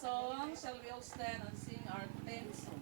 song, shall we all stand and sing our theme song?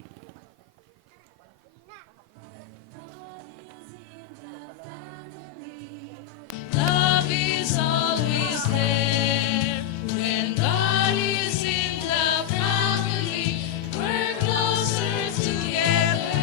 Love is always there when God is in the family. We're closer together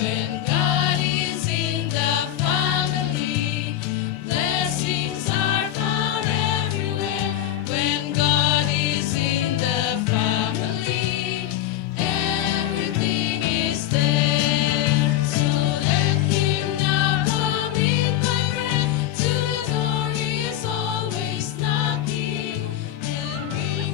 when God is in the family. Blessings are found everywhere when God is in the family. Everything is there. So let Him now come in, my friend. To the door He is always knocking, and bring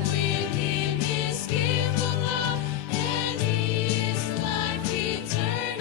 with Him His gift of love and His life eternal.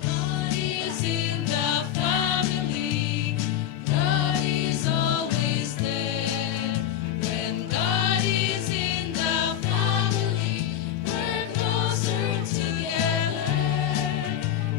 God is in the family. God is always there. When God is in the family, we're closer together.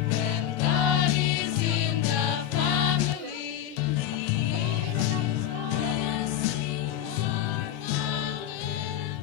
When God is in the family, blessings are found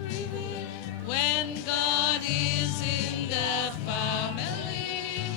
everywhere. When God is in the family,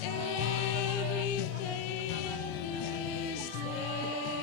everything is there.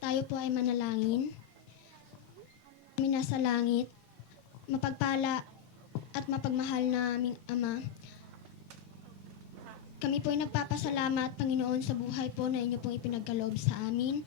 Tayo po ay manalangin. Kami nasa langit, mapagpala at mapagmahal na aming Ama. Kami po ay nagpapasalamat, Panginoon, sa buhay po na inyo pong ipinagkaloob sa amin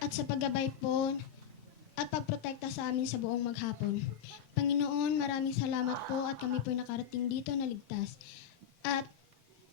at sa paggabay po at pagprotekta sa amin sa buong maghapon. Panginoon, maraming salamat po at kami po ay nakarating dito na ligtas. At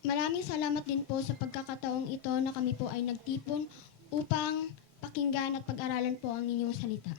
maraming salamat din po sa pagkakataong ito na kami po ay nagtipon upang pakinggan at pag-aralan po ang inyong salita.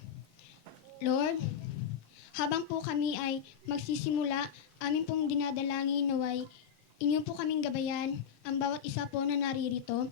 Lord, habang po kami ay magsisimula, amin pong dinadalangin naway inyo po kaming gabayan, ang bawat isa po na naririto,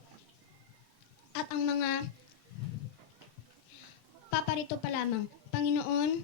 at ang mga paparito pa lamang. Panginoon,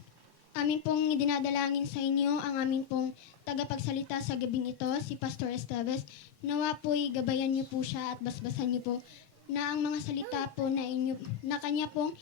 amin pong dinadalangin sa inyo ang amin pong tagapagsalita sa gabing ito, si Pastor Esteves. Nawa po'y gabayan niyo po siya at basbasan niyo po na ang mga salita po na kanya pong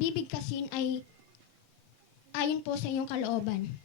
bibigkasin ay ayon po sa inyong kalooban.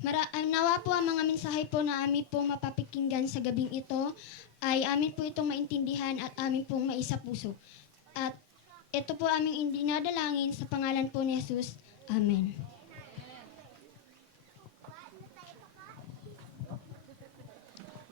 Nawa po ang mga mensahe po na amin pong mapapakinggan sa gabing ito ay amin po itong maintindihan at amin pong maisa puso. At ito po aming dinadalangin sa pangalan po ni Jesus. Amen.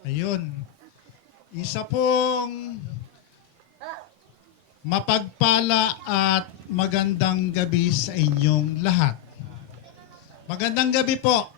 Ayun. Isa pong mapagpala at magandang gabi sa inyong lahat. Magandang gabi po.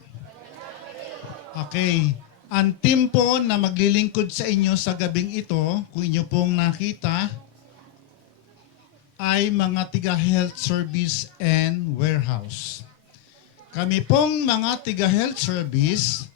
Okay. Ang team po na maglilingkod sa inyo sa gabing ito, kung inyo pong nakita, ay mga tiga-health service and warehouse. Kami pong mga tiga-health service,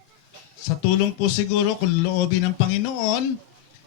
sa tulong po siguro kung loobin ng Panginoon,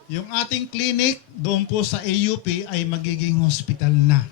yung ating clinic doon po sa AUP ay magiging hospital na.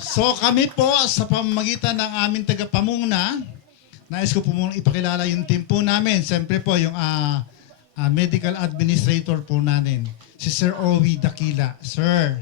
So kami po sa pamamagitan ng aming tagapamuna, nais ko po muna ipakilala yung team po namin. Siyempre po yung medical administrator po natin, si Sir Owie Dakila. Sir,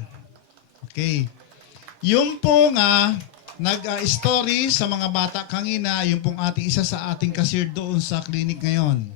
okay. Yung po nga, nag-story sa mga bata kanina, yung pong ating isa sa ating cashier doon sa clinic ngayon.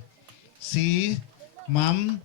Si Ma'am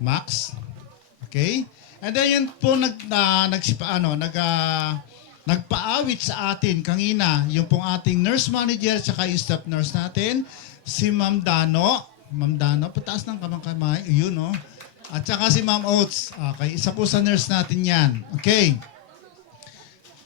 Max. Okay? And then yun po nagpaawit sa atin kanina, yung pong ating nurse manager at yung staff nurse natin, si Ma'am Dano. Ma'am Dano, pataas ng kamay. Yun, no? At saka si Ma'am Oates. Okay, isa po sa nurse natin yan. Okay.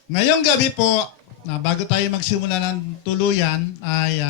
Ngayong gabi po, bago tayo magsimula ng tuluyan, ay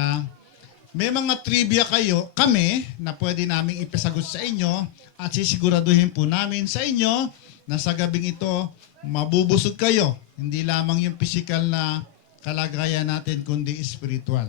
may mga trivia kami na pwede namin ipasagot sa inyo at sisiguraduhin po namin sa inyo na sa gabing ito, mabubusog kayo. Hindi lamang yung physical na kalagayan natin, kundi spiritual.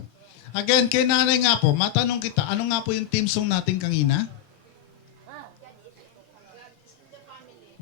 Again, kay nanay nga po, matanong kita, ano nga po yung team song natin kanina?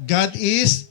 God is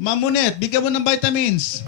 Mamunet. Bigyan mo ng vitamins.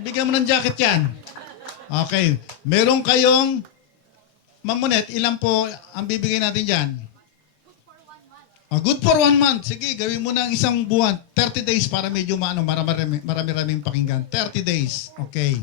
Bigyan mo ng jacket yan. Okay. Meron kayong Ma'am Monet, ilan po ang bibigay natin dyan? Good for 1 month. Sige, gawin mo na ang isang buwan. 30 days para medyo marami-raming pakinggan. 30 days. Okay.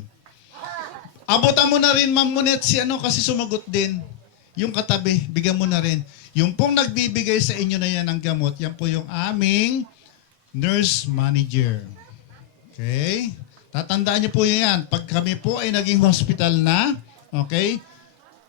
Abutan mo na rin, Ma'am Monet, si kasi sumagot din. Yung katabi, bigyan mo na rin. Yung pong nagbibigay sa inyo na yan ng gamot, yan po yung aming nurse manager. Okay? Tatandaan niyo po yan. Pag kami po ay naging hospital na, okay,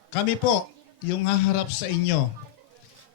kami po yung haharap sa inyo.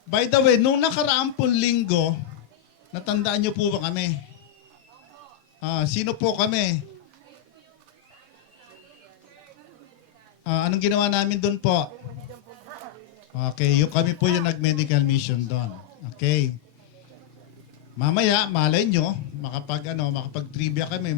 By the way, nung nakaraang pong linggo, natandaan niyo po ba kami? Sino po kami? Anong ginawa namin doon po? Okay, yung kami po yung nag-medical mission doon. Okay. Mamaya, malay nyo, makapag-trivia kami,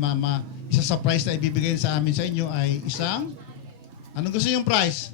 isa sa prize na ibibigay sa amin sa inyo ay isang, anong gusto yung prize?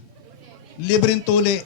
Libreng tuli.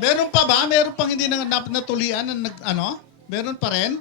Meron pa ba? Meron pang hindi natulian na Meron pa rin?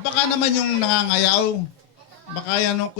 Baka naman yung nangangayaw.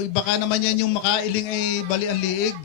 Baka naman yan yung makailing ay bali ang liig.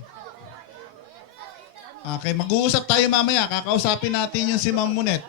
Okay, mag-uusap tayo mamaya. Kakausapin natin yung si Ma'am Monet.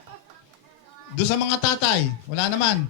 Doon sa mga tatay, wala naman.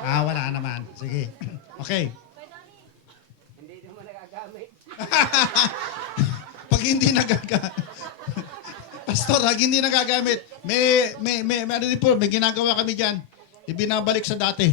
Wala naman. Sige. Okay. Hindi naman nagagamit. Pag hindi nagagamit. Pastor, pag hindi nagagamit, may ginagawa kami dyan. Ibinabalik sa dati.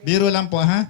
Biro lang po, ha?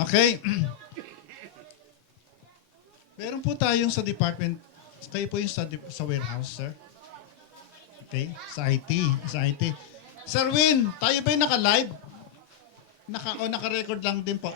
Okay. Meron po tayong sa department, kayo po yung sa warehouse, sir. Okay? Sa IT. Sir Win, tayo ba yung naka-live? Naka-record lang din po.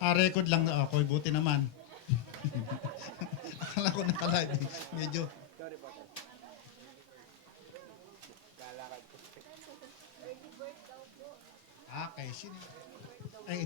Record lang na ako. Buti naman. Akala ko naka-live. Medyo. Okay.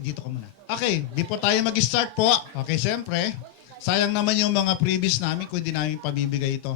Dito ko muna. Okay. Before tayo mag-start po. Okay, siyempre. Sayang naman yung mga previous namin kung hindi namin pabibigay ito.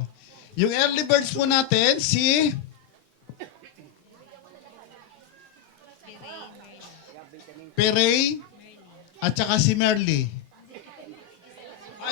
Yung early birds po natin, si Perey at saka si Merly.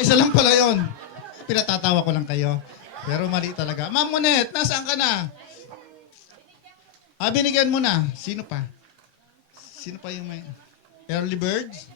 Isa lang pala yun. Pinatatawa ko lang kayo. Pero mali talaga. Ma'am Monet, nasaan ka na? Binigyan mo na. Sino pa? Sino pa yung may... Early birds?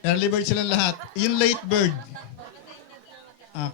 Early bird silang lahat. Yung late bird.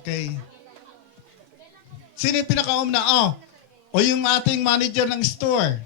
Okay. Sino yung pinakauna? O yung ating manager ng store.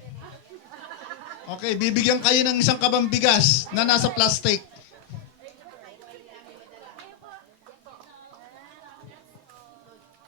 Okay, bibigyan kayo ng isang kabang bigas na nasa plastic.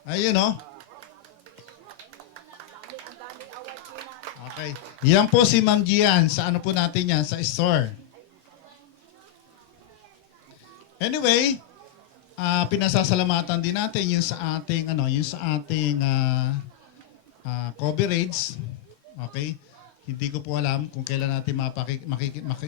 Ayun, Okay. Yan po si Ma'am Gian. Sa ano po natin yan? Sa store. Anyway, pinasasalamatan din natin yung sa ating coverage. Okay? Hindi ko po alam kung kailan natin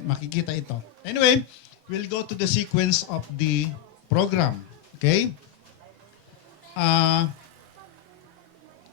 makikita ito. Anyway, we'll go to the sequence of the program. Okay?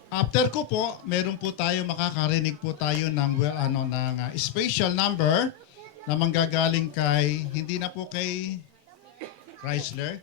After ko po, meron po tayo makakarinig po tayo ng special number na manggagaling kay hindi na po kay Chrysler.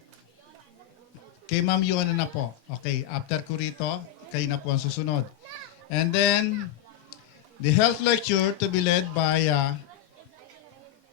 Kay Ma'am Yona na po. Okay, after ko rito, kayo na po ang susunod. And then, the health lecture to be led by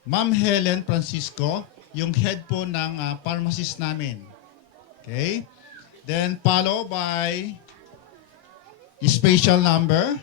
Ma'am Helen Francisco, yung head po ng pharmacist namin. Okay? Then, follow by special number.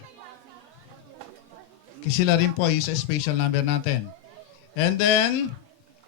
Kasi sila rin po yung sa special number natin. And then,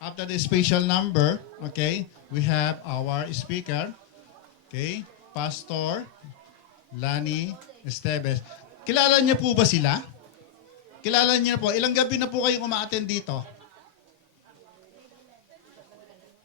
after the special number, okay, we have our speaker, okay, Pastor Lani Esteves. Kilala niyo po ba sila? Kilala niyo po. Ilang gabi na po kayong uma-attend dito?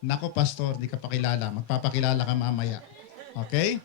Nako, Pastor, di ka pa kilala. Magpapakilala ka mamaya. Okay?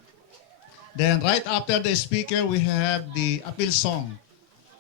Then, right after the speaker, we have the appeal song.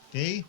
Okay?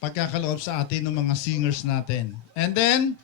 Pagkakaloob sa atin ng mga singers natin. And then,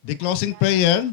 the closing prayer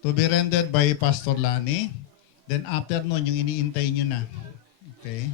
to be rendered by Pastor Lani. Then after nun, yung iniintay nyo na. Okay?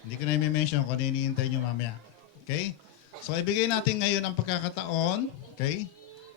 Hindi ko na i-mention kung ano iniintay nyo mamaya. Okay? So, ibigay natin ngayon ang pagkakataon, okay,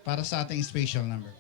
para sa ating special number.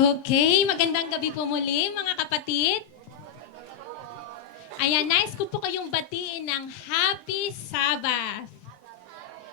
Okay, magandang gabi po muli mga kapatid. Ayan, nice ko po kayong batiin ng Happy Sabbath.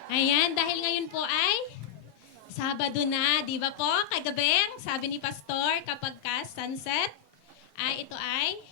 Ayan, dahil ngayon po ay Sabado na, di ba po? Kagabing, sabi ni Pastor, kapag sunset, ay ito ay,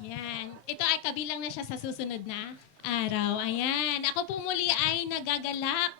ayan, ito ay kabilang na siya sa susunod na araw. Ayan, ako po muli ay nagagalak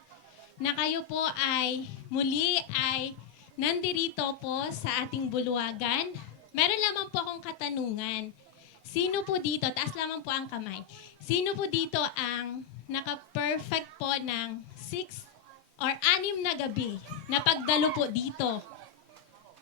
na kayo po ay muli ay nandirito po sa ating bulwagan. Meron lamang po akong katanungan. Sino po dito, taas lamang po ang kamay, sino po dito ang naka-perfect po ng 6 or 6 na gabi na pagdalo po dito?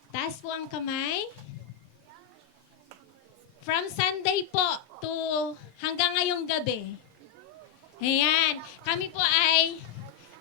Taas po ang kamay. From Sunday po to hanggang ngayong gabi. Ayan, kami po ay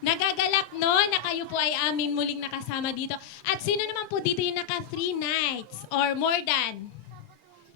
nagagalak no na kayo po ay aming muling nakasama dito. At sino naman po dito yung naka 3 nights or more than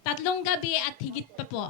3 gabi at higit pa po?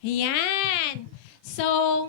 Ayan. So,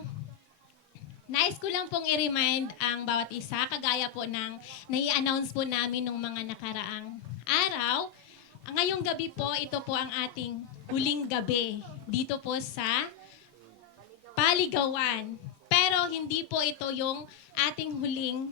nais ko lang pong i-remind ang bawat isa, kagaya po ng nai-announce po namin nung mga nakaraang araw. Ngayong gabi po, ito po ang ating huling gabi dito po sa Paligawan. Pero hindi po ito yung ating huling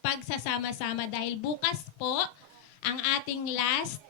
pagsasama-sama dahil bukas po ang ating last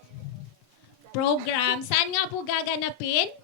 program. Saan nga po gaganapin?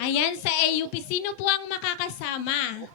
Ayan, sa AUP. Sino po ang makakasama?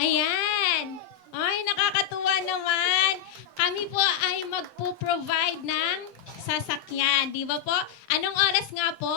Ayan. Ay, nakakatuwa naman. Kami po ay magpo-provide ng sasakyan. Di ba po? Anong oras nga po?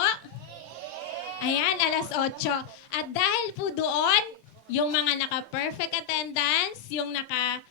Ayan, 8:00. At dahil po doon, yung mga naka-perfect attendance, yung naka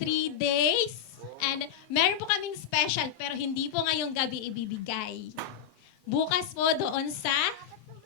3 days, and meron po kaming special pero hindi po ngayong gabi ibibigay. Bukas po doon sa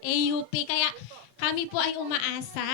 AUP. Kaya kami po ay umaasa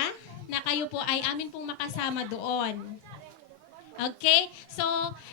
na kayo po ay amin pong makasama doon. Okay? So,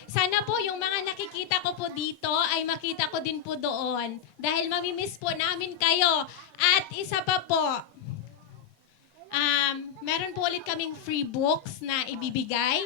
sana po yung mga nakikita ko po dito ay makita ko din po doon. Dahil mamimiss po namin kayo. At isa pa po, meron po ulit kaming free books na ibibigay.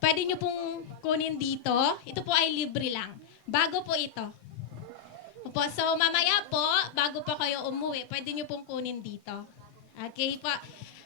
Pwede nyo pong kunin dito. Ito po ay libre lang. Bago po ito. Opo, so mamaya po, bago pa kayo umuwi, pwede nyo pong kunin dito. Okay po.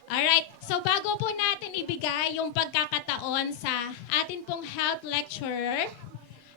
Alright, so bago po natin ibigay yung pagkakataon sa atin pong health lecturer,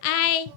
ay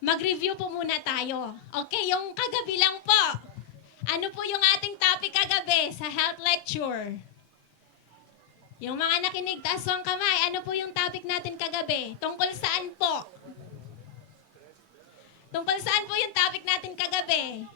mag-review po muna tayo. Okay, yung kagabi lang po. Ano po yung ating topic kagabi sa health lecture? Yung mga nakinig, taas ang kamay. Ano po yung topic natin kagabi? Tungkol saan po? Tungkol saan po yung topic natin kagabi?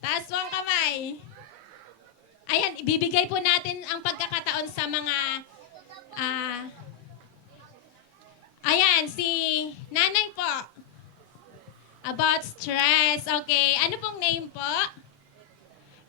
Taas ang kamay. Ayan, ibibigay po natin ang pagkakataon sa mga... ayan, si Nanay po. About stress. Okay, ano pong name po?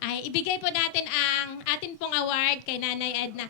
Ay, ibigay po natin ang atin pong award kay Nanay Edna.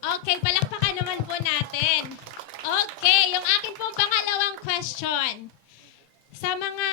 Okay, palakpakan naman po natin. Okay, yung akin pong pangalawang question. Sa mga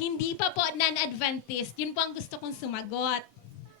hindi pa po non-Adventist, yun po ang gusto kong sumagot.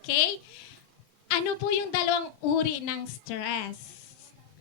Okay? Ano po yung dalawang uri ng stress?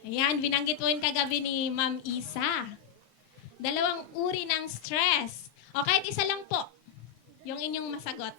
Ayan, binanggit po yung kagabi ni Ma'am Isa. Dalawang uri ng stress. O kahit isa lang po, yung inyong masagot.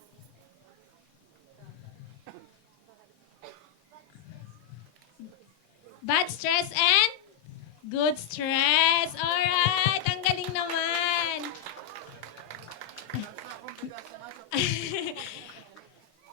Bad stress and good stress. Alright, ang galing naman.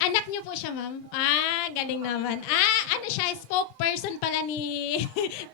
Anak niyo po siya, ma'am? Ah, galing naman. Ano siya? Spokesperson pala ni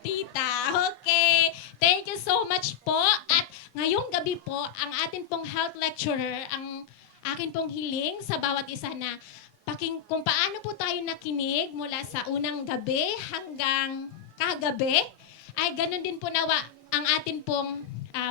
tita. Okay. Thank you so much po. At ngayong gabi po, ang atin pong health lecturer, ang akin pong hiling sa bawat isa na kung paano po tayo nakinig mula sa unang gabi hanggang kagabi, ay ganun din po nawa ang atin pong,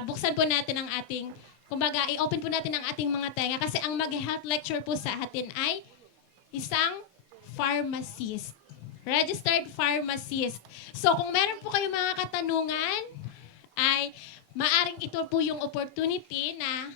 buksan po natin ang ating, kumbaga, i-open po natin ang ating mga tenga kasi ang mag-health lecture po sa atin ay isang pharmacist. Registered pharmacist. So, kung meron po kayong mga katanungan, ay maaring ito po yung opportunity na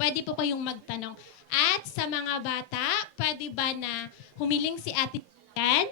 pwede po kayong magtanong. At sa mga bata, pwede ba na humiling si Ate Yan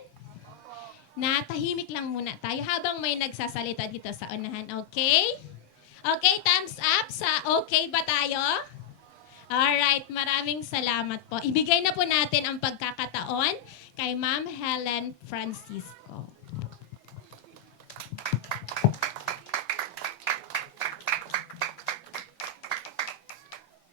na tahimik lang muna tayo habang may nagsasalita dito sa unahan. Okay? Okay, thumbs up sa okay ba tayo? Alright, maraming salamat po. Ibigay na po natin ang pagkakataon kay Ma'am Helen Francisco.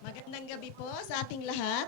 Magandang gabi po sa ating lahat.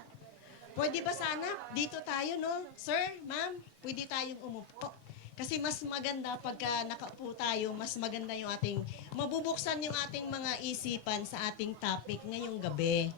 Pwede ba sana dito tayo, no? Sir, ma'am, pwede tayong umupo. Kasi mas maganda pagka nakaupo tayo, mas maganda yung ating, mabubuksan yung ating mga isipan sa ating topic ngayong gabi.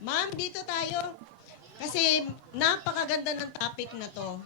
Ma'am, dito tayo. Kasi napakaganda ng topic na to.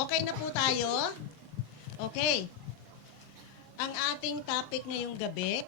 Okay na po tayo? Okay. Ang ating topic ngayong gabi,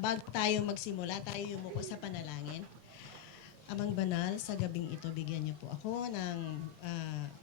bago tayo magsimula, tayo yumuko sa panalangin. Amang banal, sa gabing ito, bigyan niyo po ako ng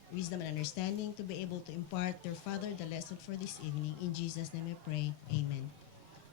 wisdom and understanding to be able to impart to Father the lesson for this evening. In Jesus' name we pray. Amen.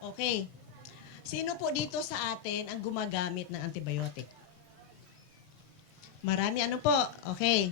Okay. Sino po dito sa atin ang gumagamit ng antibiotic? Marami. Ano po? Okay.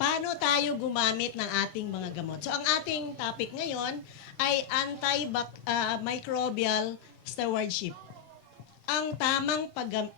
Paano tayo gumamit ng ating mga gamot? So, ang ating topic ngayon ay antimicrobial stewardship. Ang tamang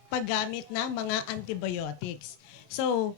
paggamit ng mga antibiotics. So,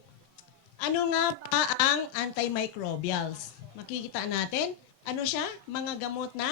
ano nga ba ang antimicrobials? Makikita natin, ano siya? Mga gamot na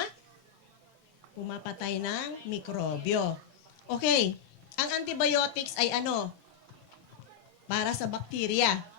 pumapatay ng mikrobyo. Okay, ang antibiotics ay ano? Para sa bakterya.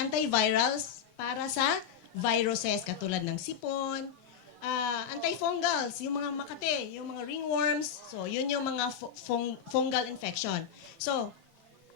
Antivirals para sa viruses katulad ng sipon, antifungals, yung mga makate, yung mga ringworms. So, yun yung mga fungal infection. So,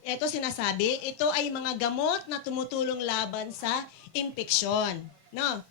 ito sinasabi, ito ay mga gamot na tumutulong laban sa infection. No?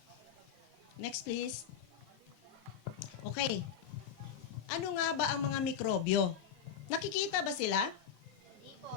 Next, please. Okay. Ano nga ba ang mga mikrobyo? Nakikita ba sila? Hindi po.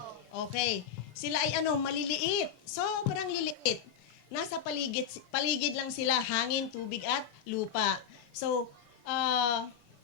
Okay. Sila ay maliliit. Sobrang liliit. Nasa paligid lang sila, hangin, tubig at lupa. So,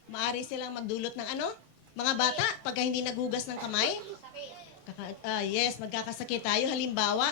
maari silang magdulot ng mga bata, pagka hindi nagugas ng kamay. Yes, magkakasakit tayo. Halimbawa,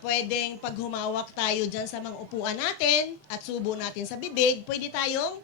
pwedeng pag humawak tayo dyan sa mga upuan natin at subo natin sa bibig, pwede tayong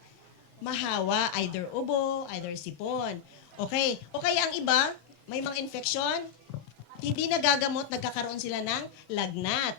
mahawa, either ubo, either sipon. Okay. O kaya ang iba, may mga infection, hindi nagagamot, nagkakaroon sila ng lagnat.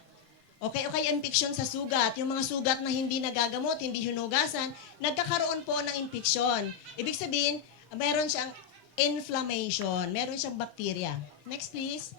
Okay, o kaya infection sa sugat. Yung mga sugat na hindi nagagamot, hindi hinugasan, nagkakaroon po ng infection. Ibig sabihin, meron siyang inflammation, meron siyang bacteria. Next, please.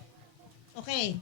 Okay.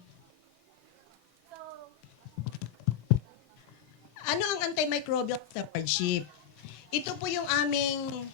Ano ang antimicrobial stewardship? Ito po yung aming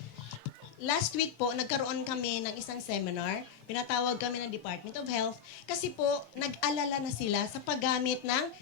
last week po, nagkaroon kami ng isang seminar. Pinatawag kami ng Department of Health kasi po nag-alala na sila sa paggamit ng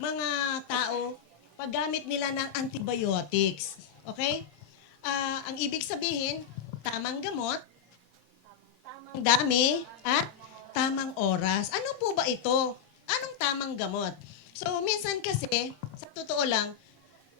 mga tao, paggamit nila ng antibiotics. Okay? Ang ibig sabihin, tamang gamot, tamang dami, at tamang oras. Ano po ba ito? Anong tamang gamot? So, minsan kasi, sa totoo lang,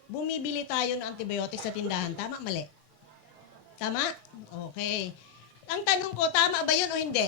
bumibili tayo ng antibiotics sa tindahan. Tama, mali? Tama? Okay. Ang tanong ko, tama ba yun o hindi?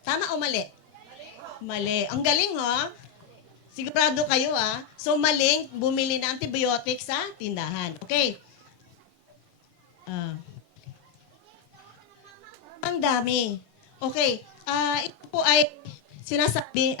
Tama o mali? Mali. Ang galing, ha? Sigurado kayo, ha? So, maling bumili ng antibiotics sa tindahan. Okay. Ang dami. Okay. Ito po ay sinasabi,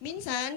minsan,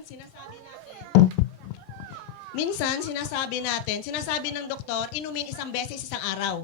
sinasabi ng doktor, inumin isang beses isang araw.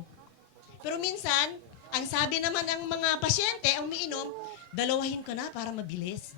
Pero minsan, ang sabi naman ng mga pasyente, ang umiinom, dalawahin ko na para mabilis.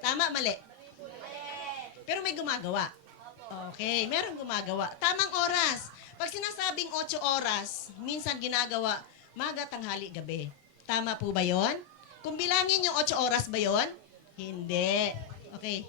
Tama, mali? Pero may gumagawa. Okay, merong gumagawa. Tamang oras. Pag sinasabing 8 oras, minsan ginagawa, maga, tanghali, gabi. Tama po ba yon? Kung bilangin yung 8 oras ba yon? Hindi. Okay.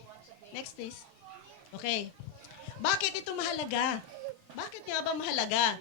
Next, please. Okay. Bakit ito mahalaga? Bakit nga ba mahalaga?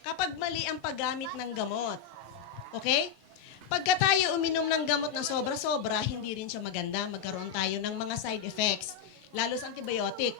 Kapag mali ang paggamit ng gamot. Okay? Pagka tayo uminom ng gamot na sobra-sobra, hindi rin siya maganda. Magkaroon tayo ng mga side effects. Lalo sa antibiotic.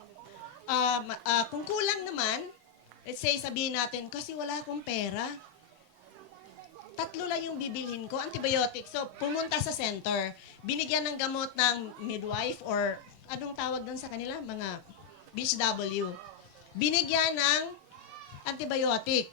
Kung kulang naman, let's say sabihin natin, kasi wala akong pera, 3 lang yung bibilhin ko, antibiotics. So, pumunta sa center, binigyan ng gamot ng midwife or anong tawag doon sa kanila? Mga BHW. Binigyan ng antibiotic.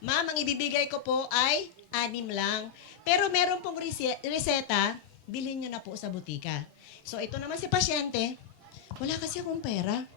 Ma'am, ang ibibigay ko po ay 6 lang. Pero meron pong reseta, bilhin nyo na po sa butika. So, ito naman si pasyente, wala kasi akong pera.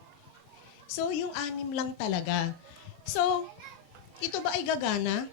So, yung 6 lang talaga. So, ito ba ay gagana?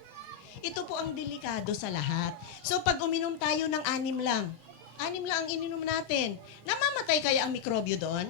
Ito po ang delikado sa lahat. So, pag uminom tayo ng 6 lang, 6 lang ang ininom natin, namamatay kaya ang mikrobyo doon?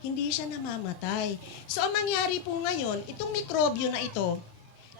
Hindi siya namamatay. So, ang mangyari po ngayon, itong mikrobyo na ito,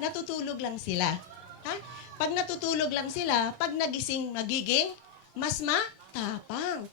natutulog lang sila. Ha? Pag natutulog lang sila, pag nagising, magiging mas matapang.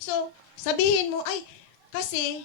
So, sabihin mo, ay, kasi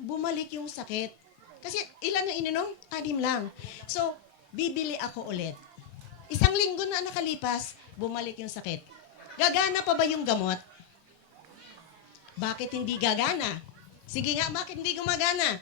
bumalik yung sakit. Kasi ilan na ininom? 6 lang. So, bibili ako ulit. 1 linggo na nakalipas, bumalik yung sakit. Gagana pa ba yung gamot? Bakit hindi gagana? Sige nga, bakit hindi gumagana?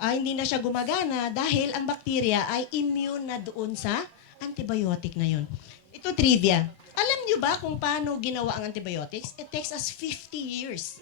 Hindi na siya gumagana dahil ang bakterya ay immune na doon sa antibiotic na yun. Ito trivia. Alam niyo ba kung paano ginawa ang antibiotics? It takes us 50 years.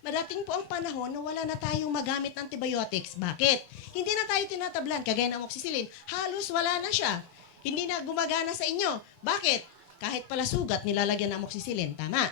Madating po ang panahon na wala na tayong magamit ng antibiotics. Bakit? Hindi na tayo tinatablan, kagaya ng amoxicillin. Halos wala na siya. Hindi na gumagana sa inyo. Bakit? Kahit pala sugat, nilalagyan ng amoxicillin. Tama?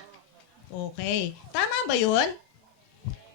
Okay. Tama ba yun?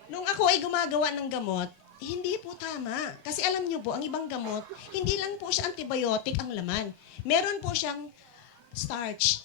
Nung ako ay gumagawa ng gamot, hindi po tama. Kasi alam niyo po, ang ibang gamot, hindi lang po siya antibiotic ang laman. Meron po siyang starch.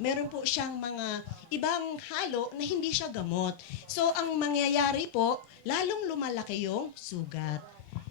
Meron po siyang mga ibang halo na hindi siya gamot. So, ang mangyayari po, lalong lumalaki yung sugat.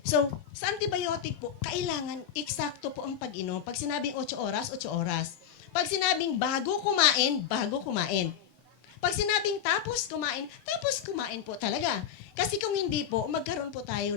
So, sa antibiotic po, kailangan eksakto po ang pag-inom. Pag sinabing 8 oras, 8 oras. Pag sinabing bago kumain, bago kumain. Pag sinabing tapos kumain po talaga. Kasi kung hindi po, magkaroon po tayo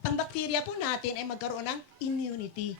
ang bakterya po natin ay magkaroon ng immunity.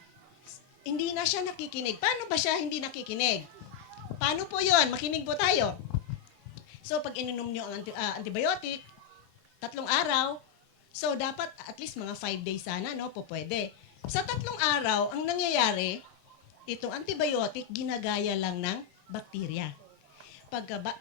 Hindi na siya nakikinig. Paano ba siya hindi nakikinig? Paano po yon? Makinig po tayo. So, pag ininom nyo ang antibiotic, 3 araw, so dapat at least mga 5 days sana, no? Po pwede. Sa 3 araw, ang nangyayari, itong antibiotic, ginagaya lang ng bakterya.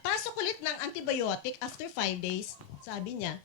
Pasok ulit ng antibiotic after 5 days, sabi niya,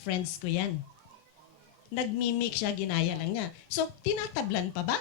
friends ko yan. Nagmimik siya, ginaya lang niya. So, tinatablan pa ba?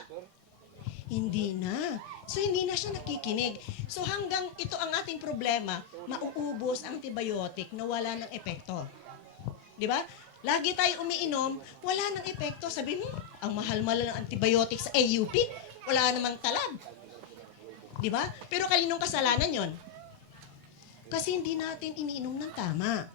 Hindi na. So, hindi na siya nakikinig. So, hanggang ito ang ating problema, mauubos ang antibiotic na wala ng epekto. Di ba? Lagi tayo umiinom, wala ng epekto. Sabi mo, ang mahal-mahal ng antibiotic sa AUP, wala namang talab. Di ba? Pero kaninong kasalanan yon? Kasi hindi natin iniinom ng tama.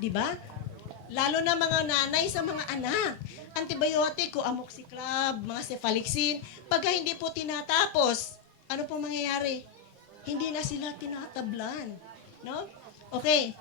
Di ba? Lalo na mga nanay sa mga anak. Antibiotic o amoxiclav, mga cefalixin. Pagka hindi po tinatapos, ano po mangyayari? Hindi na sila tinatablan. No? Okay.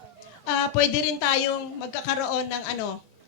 Pwede rin tayong magkakaroon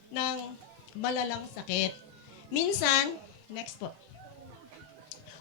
ng malalang sakit. Minsan, next po.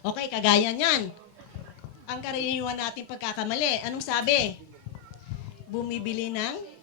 Okay, kagaya niyan. Ang karaniwan nating pagkakamali. Anong sabi? Bumibili ng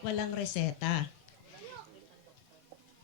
walang reseta.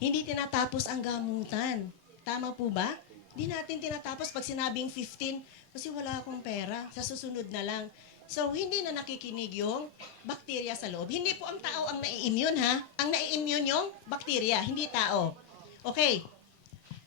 Hindi tinatapos ang gamutan. Tama po ba? Hindi natin tinatapos pag sinabing 15, kasi wala akong pera, sa susunod na lang. So, hindi na nakikinig yung bakterya sa loob. Hindi po ang tao ang nai-immune, ha? Ang nai-immune yung bakterya, hindi tao. Okay.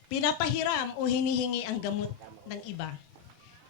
Pinapahiram o hinihingi ang gamot ng iba.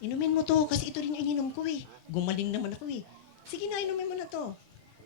Inumin mo to, kasi ito rin yung ininom ko eh. Gumaling naman ako eh. Sige na, inumin mo na to.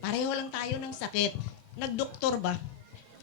Pareho lang tayo ng sakit. Nagdoktor ba?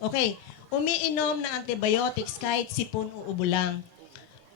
Okay. Umiinom ng antibiotics kahit sipon o ubo lang.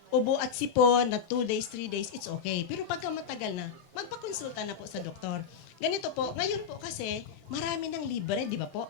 Ubo at sipon na 2 days, 3 days, it's okay. Pero pagka matagal na, magpakonsulta na po sa doktor. Ganito po, ngayon po kasi, marami ng libre, di ba po?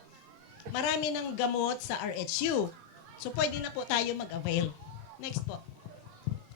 Marami ng gamot sa RHU. So, pwede na po tayo mag-avail. Next po.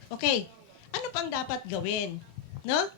Okay. Ano pang dapat gawin? No?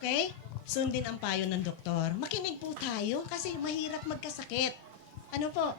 Okay? Sundin ang payo ng doktor. Makinig po tayo kasi mahirap magkasakit. Ano po?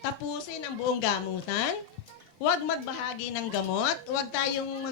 Tapusin ang buong gamutan. Huwag magbahagi ng gamot. Huwag tayong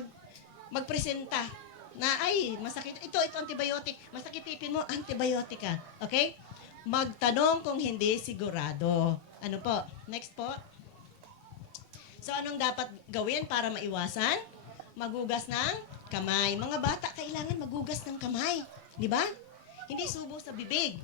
magpresenta na, ay, masakit, ito antibiotic, masakit ipin mo, antibiotic ka. Okay? Magtanong kung hindi sigurado. Ano po? Next po. So, anong dapat gawin para maiwasan? Magugas ng kamay. Mga bata, kailangan magugas ng kamay. Di ba? Hindi subo sa bibig.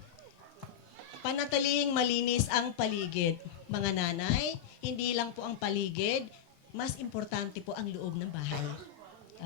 Panatilihing malinis ang paligid. Mga nanay, hindi lang po ang paligid, mas importante po ang loob ng bahay.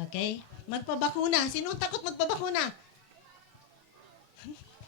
Okay? Magpabakuna. Sino takot magpabakuna?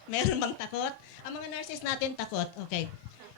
Meron bang takot? Ang mga nurses natin takot. Okay.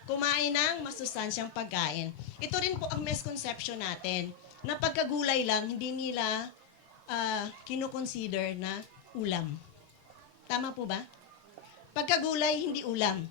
Kumain ng masustansyang pagkain. Ito rin po ang misconception natin na pagkagulay lang, hindi nila kinoconsider na ulam. Tama po ba? Pagkagulay, hindi ulam.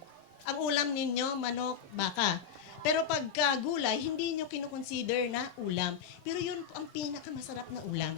Ang ulam ninyo, manok, baka. Pero pagkagulay, hindi nyo kinoconsider na ulam. Pero yun po ang pinakamasarap na ulam.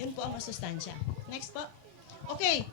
Yun po ang masustansya. Next po. Okay.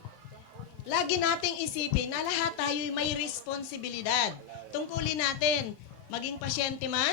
Lagi nating isipin na lahat tayo may responsibilidad. Tungkulin natin, maging pasyente man,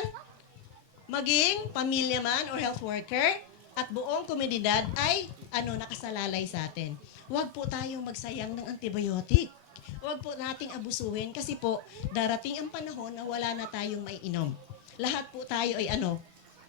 maging pamilya man or health worker, at buong komunidad ay nakasalalay sa atin. Huwag po tayong magsayang ng antibiotic. Huwag po nating abusuhin kasi po darating ang panahon na wala na tayong maiinom. Lahat po tayo ay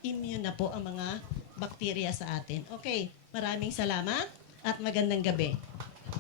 immune na po ang mga bakterya sa atin. Okay, maraming salamat at magandang gabi.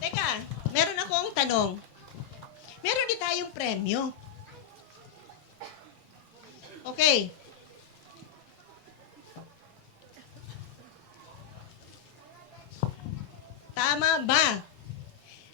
Teka, meron akong tanong. Meron din tayong premyo. Okay. Tama ba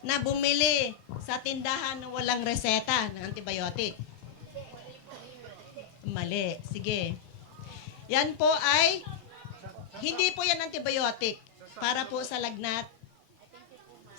na bumili sa tindahan ng walang reseta ng antibiotic? Mali. Sige. Yan po ay, hindi po yan antibiotic. Para po sa lagnat.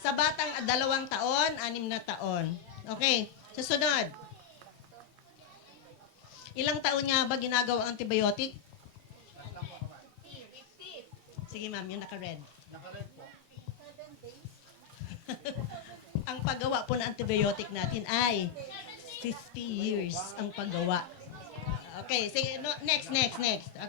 Sa batang 2 taon, 6 na taon. Okay. Susunod. Ilang taon nga ba ginagawa ang antibiotic? Sige ma'am, yung naka-red. Naka-red po. Ang paggawa po ng antibiotic natin ay 50 years ang paggawa. Okay, sige, next.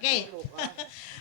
Okay.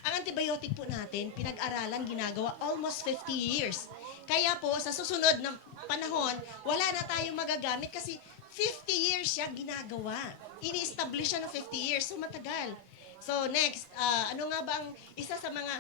Ang antibiotic po natin, pinag-aralan, ginagawa almost 50 years. Kaya po, sa susunod na panahon, wala na tayong magagamit kasi 50 years siya ginagawa. Ini-establish siya ng 50 years, so matagal. So next, ano nga ba ang isa sa mga...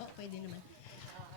Oh, pwede naman.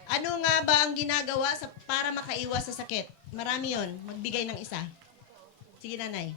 Ano nga ba ang ginagawa para makaiwas sa sakit? Marami yon. Magbigay ng isa. Sige, nanay.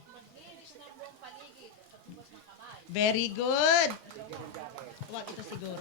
Very good. Wag ito siguro.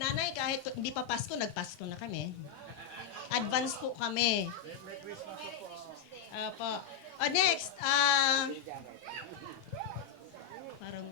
Nanay, kahit hindi pa Pasko, nagpasko na kami. Advance po kami. Po. Next. Parang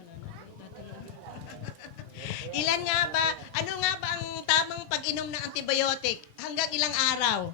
ilan nga ba, ano nga ba ang tamang pag-inom ng antibiotic? Hanggang ilang araw?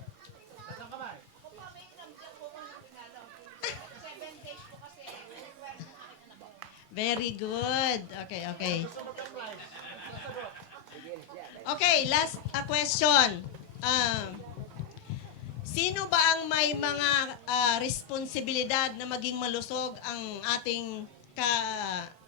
Very good. Okay. Okay, last question. Sino ba ang may mga responsibilidad na maging malusog ang ating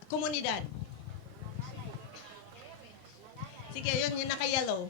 komunidad? Sige, yun, yung naka-yellow.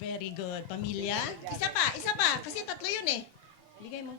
Very good. Pamilya? Isa pa. Kasi 3 yun eh. Bigay mo.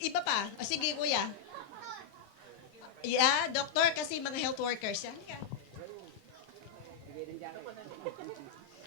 Iba pa. O, sige, kuya. Yeah, doctor, kasi mga health workers. Yan.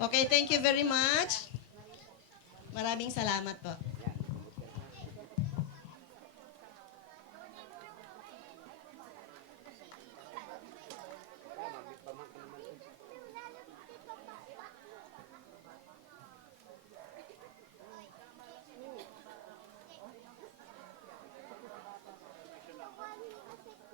Okay, thank you very much. Maraming salamat po.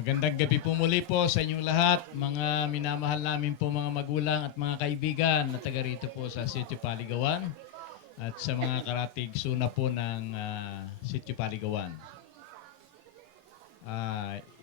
Magandang gabi po muli po sa inyong lahat, mga minamahal namin po mga magulang at mga kaibigan na taga rito po sa Sitio Paligawan at sa mga karatig suna po ng Sitio Paligawan.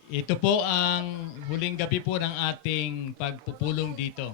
Ito po ang huling gabi po ng ating pagpupulong dito.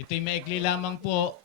Ito'y maikli lamang po.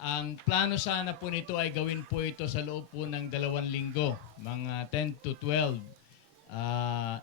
Ang plano sana po nito ay gawin po ito sa loob po ng 2 linggo, mga 10 to 12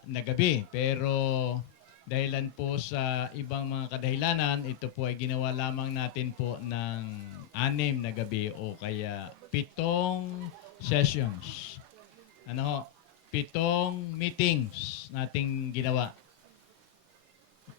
na gabi. Pero dahilan po sa ibang mga kadahilanan, ito po ay ginawa lamang natin po ng 6 na gabi o kaya 7 sessions. 7 meetings nating ginawa.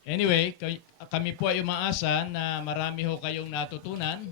Anyway, kami po ay umaasa na marami ho kayong natutunan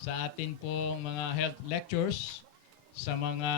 sa atin pong mga health lectures, sa mga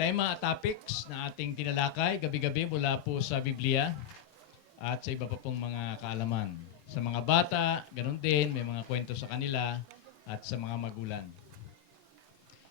tema at topics na ating tinalakay gabi-gabi mula po sa Biblia at sa iba pa pong mga kaalaman. Sa mga bata, ganun din, may mga kwento sa kanila at sa mga magulang.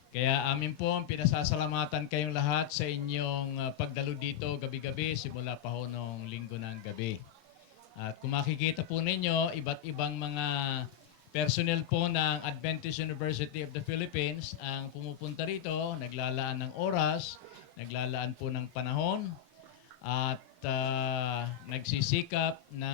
Kaya amin po ang pinasasalamatan kayong lahat sa inyong pagdalo dito gabi-gabi simula pa ho noong linggo ng gabi. At kung makikita po ninyo, iba't ibang mga personnel po ng Adventist University of the Philippines ang pumupunta rito, naglalaan ng oras, naglalaan po ng panahon, at nagsisikap na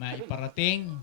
maiparating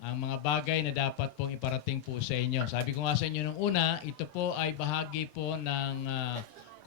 ang mga bagay na dapat pong iparating po sa inyo. Sabi ko nga sa inyo nung una, ito po ay bahagi po ng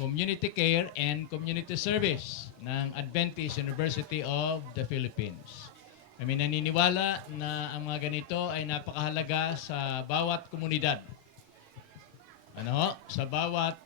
Community Care and Community Service ng Adventist University of the Philippines. Kami naniniwala na ang mga ganito ay napakahalaga sa bawat komunidad. Sa bawat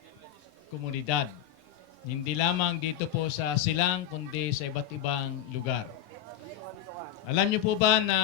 komunidad. Hindi lamang dito po sa Silang, kundi sa iba't ibang lugar. Alam niyo po ba na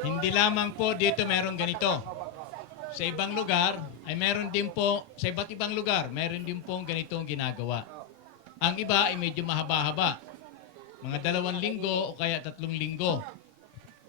hindi lamang po dito meron ganito. Sa ibang lugar ay meron din po, sa iba't ibang lugar, meron din pong ganitong ginagawa. Ang iba ay medyo mahaba-haba. Mga 2 linggo o kaya 3 linggo.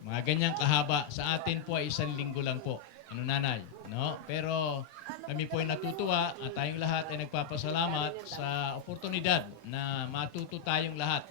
Mga ganyang kahaba. Sa atin po ay 1 linggo lang po. Nanay? No? Pero kami po ay natutuwa at tayong lahat ay nagpapasalamat sa oportunidad na matuto tayong lahat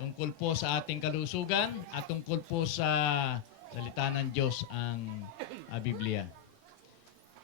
tungkol po sa ating kalusugan at tungkol po sa salita ng Diyos ang Biblia.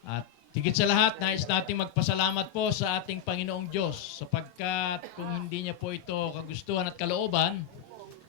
At higit sa lahat, nais natin magpasalamat po sa ating Panginoong Diyos sapagkat kung hindi niya po ito kagustuhan at kalooban,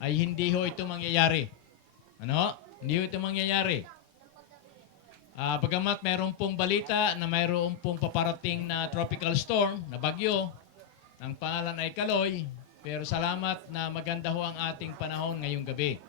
ay hindi ho ito mangyayari. Hindi ho ito mangyayari. Bagamat mayroon pong balita na mayroon pong paparating na tropical storm, na bagyo, ang pangalan ay Kaloy, pero salamat na maganda ho ang ating panahon ngayong gabi.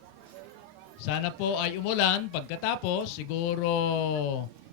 Sana po ay umulan pagkatapos, siguro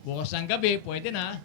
bukas ng gabi, pwede na.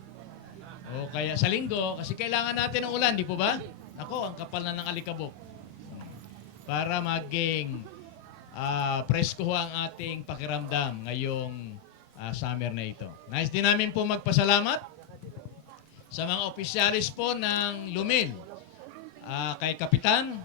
O kaya sa linggo, kasi kailangan natin ng ulan, di po ba? Ako, ang kapal na ng alikabok. Para maging presko ho ang ating pakiramdam ngayong summer na ito. Nais din namin po magpasalamat sa mga opisyalis po ng Lumil, kay Kapitan,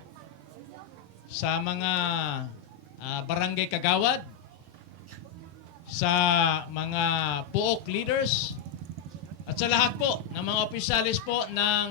sa mga barangay kagawad, sa mga puok leaders, at sa lahat po ng mga opisyalis po ng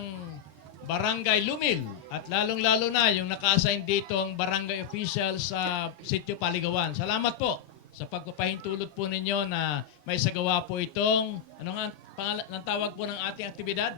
Barangay Lumil at lalong-lalo na yung naka-assign dito ang barangay official sa Sitio Paligawan. Salamat po sa pagpapahintulot po ninyo na may sagawa po itong, ano nga pangalan ng tawag po ng ating aktibidad?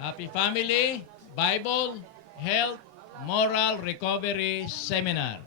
Happy Family Bible Health Moral Recovery Seminar.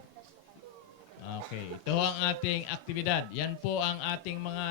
Okay, ito ang ating aktibidad. Yan po ang ating mga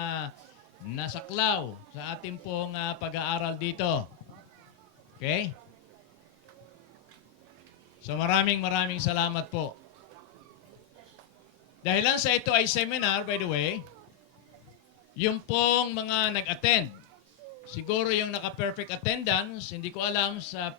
nasaklaw sa ating pong pag-aaral dito. Okay? So maraming salamat po. Dahil lang sa ito ay seminar, by the way, yung pong mga nag-attend, siguro yung naka-perfect attendance, hindi ko alam sa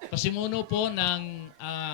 pasimuno po ng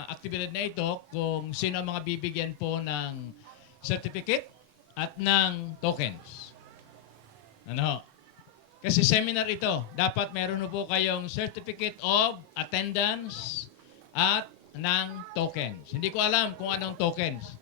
aktibidad na ito kung sino ang mga bibigyan po ng certificate at ng tokens. Kasi seminar ito, dapat meron po kayong certificate of attendance at ng tokens. Hindi ko alam kung anong tokens.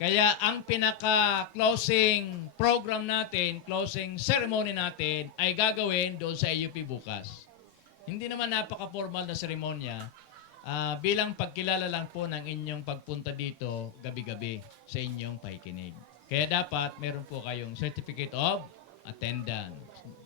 Kaya ang pinaka-closing program natin, closing ceremony natin, ay gagawin doon sa AUP bukas. Hindi naman napaka-formal na seremonya, bilang pagkilala lang po ng inyong pagpunta dito gabi-gabi sa inyong pakikinig. Kaya dapat meron po kayong certificate of attendance.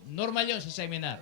Normal yun sa seminar.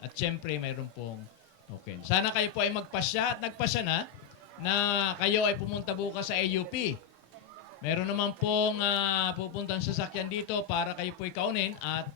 At syempre mayroon pong token. Sana kayo po ay magpasya at nagpasya na kayo ay pumunta bukas sa AUP. Meron naman pong pupuntang sasakyan dito para kayo po ikaunin at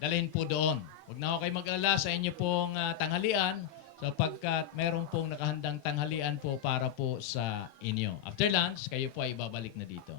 dalhin po doon. Huwag na ako kayo mag-alala sa inyo pong tanghalian sapagkat meron pong nakahandang tanghalian po para po sa inyo. After lunch, kayo po ay ibabalik na dito.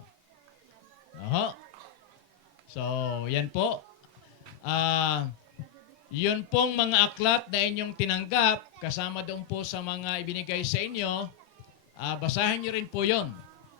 So, yan po. Yun pong mga aklat na inyong tinanggap, kasama doon po sa mga ibinigay sa inyo, basahin nyo rin po yon.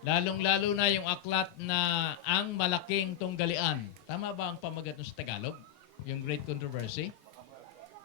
Lalong-lalo na yung aklat na ang malaking tunggalian. Tama ba ang pamagat nun sa Tagalog? Yung Great Controversy?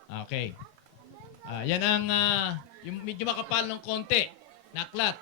Okay. Yan ang yung medyo makapal ng konti na aklat.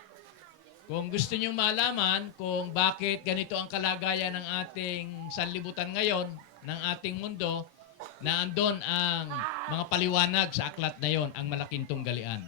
Kung gusto nyo malaman kung bakit ganito ang kalagayan ng ating sanlibutan ngayon, ng ating mundo, na andon ang mga paliwanag sa aklat na yon, ang malaking tunggalian.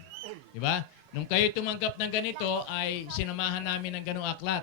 Diba? Nung kayo tumanggap ng ganito, ay sinamahan namin ng ganong aklat.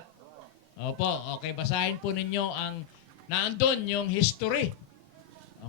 Opo, okay, basahin po ninyo ang naandun yung history.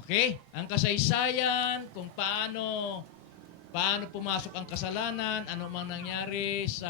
Okay? Ang kasaysayan, kung paano pumasok ang kasalanan, ano mang nangyari sa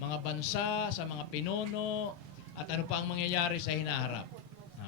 mga bansa, sa mga pinuno, at ano pa ang mangyayari sa hinaharap.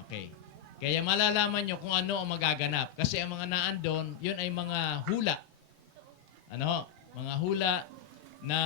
Okay. Kaya malalaman nyo kung ano ang magaganap. Kasi ang mga naandun, yun ay mga hula. Mga hula na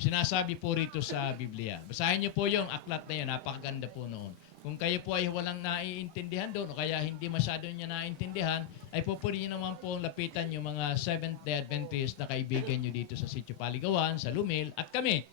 sinasabi po rito sa Biblia. Basahin nyo po yung aklat na yun. Napakaganda po noon. Kung kayo po ay walang naiintindihan doon o kaya hindi masyado niya naiintindihan, ay po pwede nyo naman po lapitan yung mga Seventh-day Adventist na kaibigan nyo dito sa Sitio Paligawan, sa Lumil, at kami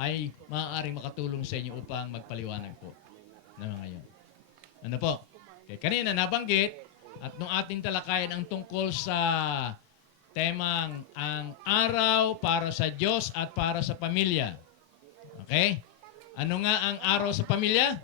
ay maaaring makatulong sa inyo upang magpaliwanag po na mga yun. Ano po? Okay, kanina nabanggit at nung ating talakayan ang tungkol sa temang ang araw para sa Diyos at para sa pamilya. Okay? Ano nga ang araw sa pamilya?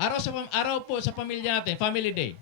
Araw po sa pamilya natin, Family Day.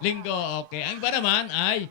Linggo, okay. Ang iba naman ay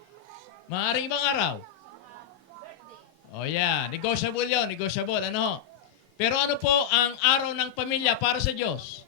maaaring ibang araw. Oh yeah, negotiable yun, negotiable. Pero ano po ang araw ng pamilya para sa Diyos?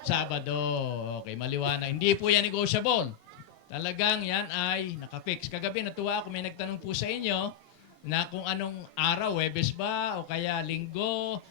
Sabado. Okay, maliwanag. Hindi po yan negotiable. Talagang yan ay nakafix. Kagabi natuwa ako, may nagtanong po sa inyo na kung anong araw, Webes ba o kaya Linggo.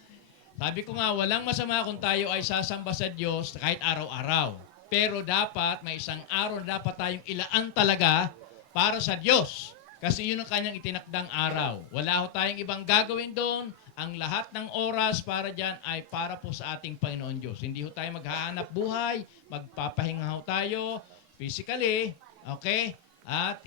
Sabi ko nga, walang masama kung tayo ay sasamba sa Diyos kahit araw-araw. Pero dapat, may isang araw na dapat tayong ilaan talaga para sa Diyos. Kasi yun ang kanyang itinakdang araw. Wala ho tayong ibang gagawin doon. Ang lahat ng oras para dyan ay para po sa ating Panginoon Diyos. Hindi ho tayo maghahanap buhay, magpapahinga ho tayo physically, okay, at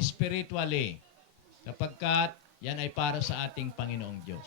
spiritually. Sapagkat yan ay para sa ating Panginoong Diyos.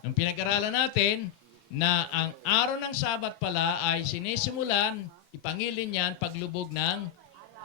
Nung pinag-aralan natin na ang araw ng Sabat pala ay sinisimulan, ipangilin yan paglubog ng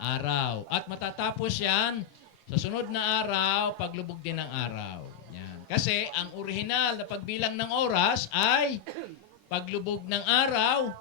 araw. At matatapos yan sa sunod na araw, paglubog din ng araw. Yan. Kasi ang orihinal na pagbilang ng oras ay paglubog ng araw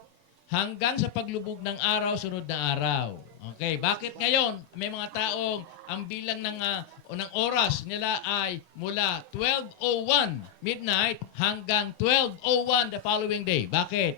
hanggang sa paglubog ng araw, sunod na araw. Okay, bakit ngayon may mga taong ang bilang ng oras nila ay mula 12:01 midnight hanggang 12:01 the following day? Bakit?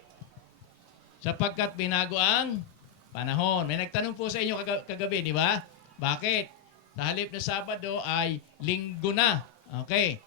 Sapagkat binago ang panahon. May nagtanong po sa inyo kagabi, di ba? Bakit? Sa halip na Sabado ay Linggo na. Okay.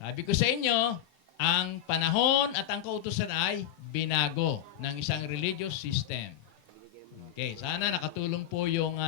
Sabi ko sa inyo, ang panahon at ang kautusan ay binago ng isang religious system. Okay, sana nakatulong po yung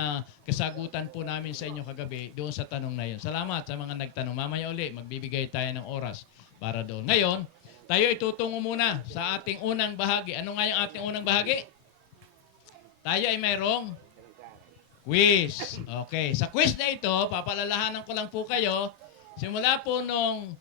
kasagutan po namin sa inyo kagabi doon sa tanong na yun. Salamat sa mga nagtanong. Mamaya uli, magbibigay tayo ng oras para doon. Ngayon, tayo itutungo muna sa ating unang bahagi. Ano nga yung ating unang bahagi? Tayo ay mayroong quiz. Okay, sa quiz na ito, papalalahanan ko lang po kayo, simula po nung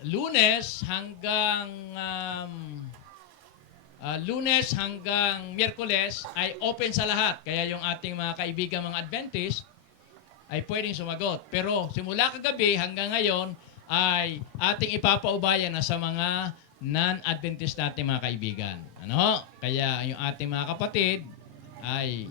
Lunes hanggang Miyerkules ay open sa lahat. Kaya yung ating mga kaibigan mga Adventist, ay pwedeng sumagot. Pero simula kagabi hanggang ngayon ay ating ipapaubaya na sa mga non-Adventist natin mga kaibigan. Ano? Kaya yung ating mga kapatid ay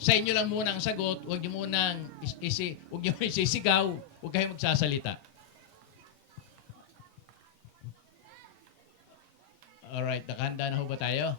sa inyo lang muna ang sagot, huwag niyo munang huwag niyo isisigaw, huwag kayong magsasalita. Alright, nakahanda na ho ba tayo?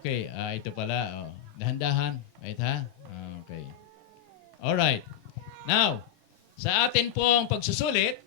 Okay, ito pala. Oh. Dahan-dahan. Wait ha? Okay. Alright. Now, sa atin pong pagsusulit,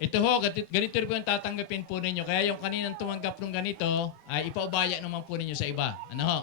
ito ho, ganito rin po yung tatanggapin po ninyo. Kaya yung kaninang tumanggap ng ganito, ay ipaubaya naman po ninyo sa iba. Ano ho?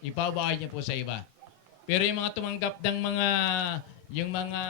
Ipaubaya niyo po sa iba. Pero yung mga tumanggap ng yung mga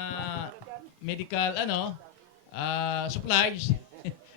medical, supplies,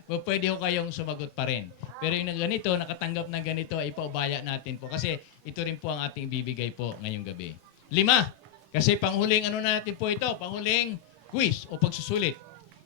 pwede ho kayong sumagot pa rin. Pero yung ganito, nakatanggap na ganito, ay ipaubaya natin po. Kasi ito rin po ang ating bibigay po ngayong gabi. 5. Kasi panghuling natin po ito, panghuling quiz o pagsusulit.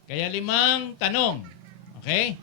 Kaya 5 tanong. Okay?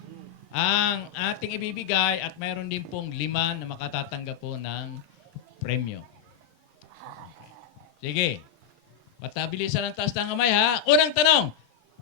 Ang ating ibibigay at mayroon din pong 5 na makatatanggap po ng premyo. Sige. Patabilisan ang taas ng kamay ha. Unang tanong.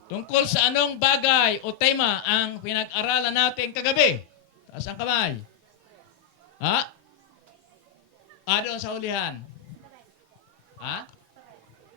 Tungkol sa anong bagay o tema ang pinag-aralan natin kagabi? Taas ang kamay. Ha? Doon sa hulihan. Ha?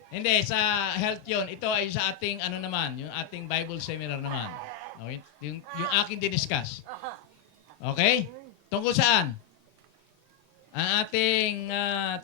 Hindi, sa health yun. Ito ay sa ating naman, yung ating Bible seminar naman. Okay? Yung aking diniscuss. Okay? Tungkol saan? Ang ating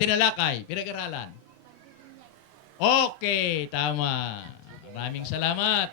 tinalakay, pinag-aralan. Okay, tama. Maraming salamat.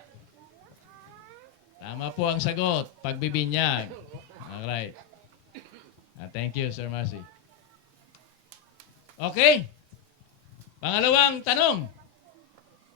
Tama po ang sagot. Pagbibinyag. Alright. Thank you, Sir Marcy. Okay. Pangalawang tanong.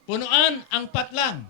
Punuan ang patlang.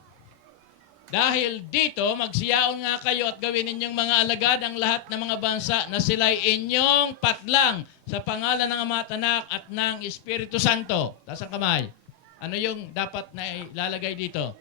Dahil dito, magsiyaon nga kayo at gawin ninyong mga alagad ang lahat ng mga bansa na sila'y inyong patlang sa pangalan ng Ama at Anak at ng Espiritu Santo. Taas ang kamay. Ano yung dapat na ilalagay dito?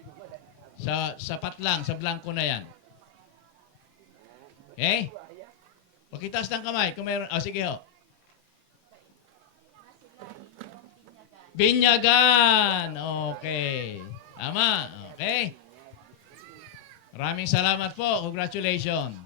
Sa patlang, sa blanco na yan. Okay? Pakitaas ng kamay. Kung mayroon, sige ho. Binyagan. Okay. Tama. Okay. Maraming salamat po. Congratulations.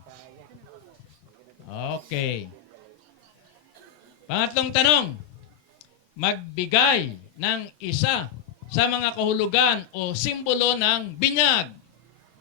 Okay. Pangatlong tanong. Magbigay ng isa sa mga kahulugan o simbolo ng binyag.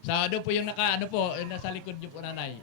Sa po yung nasa likod niyo po, nanay.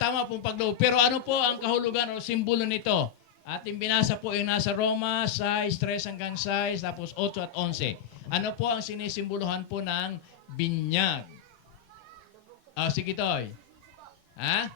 Tama pong pagloob. Pero ano po ang kahulugan o simbolo nito? Ating binasa po yung nasa Roma 6:3 hanggang 6, tapos 8 at 11. Ano po ang sinisimbolohan po ng binyag? Sige, Toy. Ha?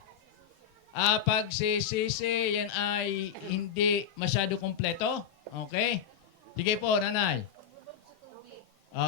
Pag sisisi, yan ay hindi masyado kompleto. Okay? Sige po, nanay.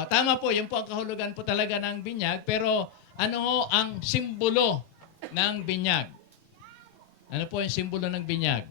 Tama po, yun po ang kahulugan po talaga ng binyag. Pero ano ho ang simbolo ng binyag? Ano po yung simbolo ng binyag?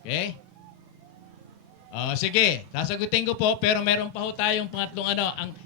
Okay? Sige, sasagutin ko po, pero meron pa ho tayong pangatlong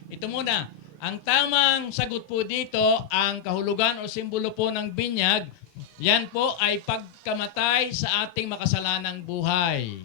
ito muna. Ang tamang sagot po dito, ang kahulugan o simbolo po ng binyag, yan po ay pagkamatay sa ating makasalanang buhay.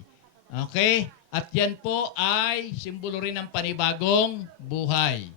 Okay? At yan po ay simbolo rin ng panibagong buhay.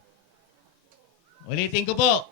Ulitin ko po.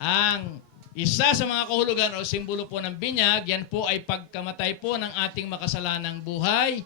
Ang isa sa mga kahulugan o simbolo po ng binyag, yan po ay pagkamatay po ng ating makasalanang buhay.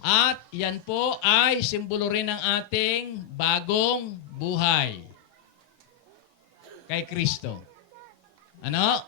At yan po ay simbolo rin ng ating bagong buhay kay Kristo. Ano?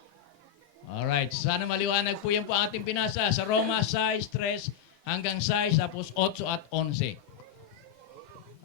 Alright. Sana maliwanag po yan po ating binasa sa Roma 6:3 hanggang 6, tapos 8 at 11.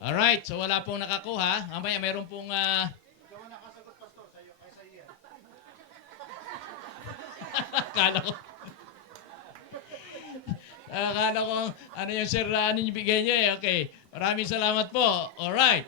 Alright. So wala pong nakakuha. Mamaya meron pong Akala ko ano yung sir yung bigay niyo eh. Okay. Maraming salamat po. Alright.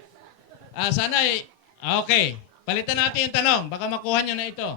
Okay. Palitan natin yung tanong. Baka makuha nyo na ito.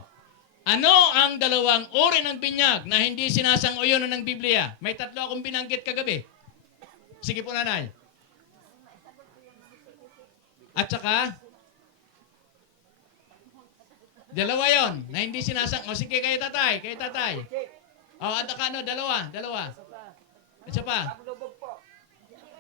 Ano ang dalawang uri ng binyag na hindi sinasang-ayon ng Biblia? May 3 akong binanggit kagabi. Sige po, nanay. At saka, Dalawa yon na hindi sinasang. O sige, kayo tatay. Kayo tatay. O, at ano, dalawa. Isa pa. Paglubog po.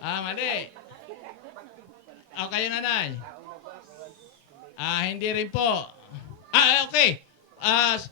Mali. O, kayo nanay. Hindi rin po. Okay.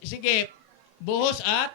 Sige. Buhos at?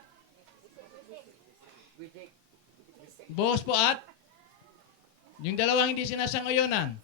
Buhos po at? Yung dalawang hindi sinasangayonan.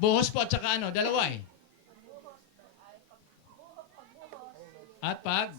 Buhos po at saka ano? Dalawa eh. At pag?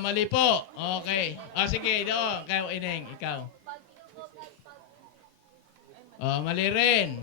Mali po. Okay. Sige. Doon. Kayo, Ineng. Ikaw. Mali rin.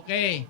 Okay.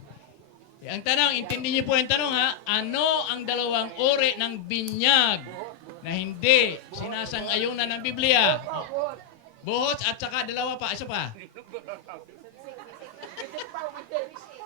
Ang tanong, intindi niyo po yung tanong ha. Ano ang dalawang uri ng binyag na hindi sinasang-ayunan ng Biblia? Buhos at saka dalawa pa. Isa pa.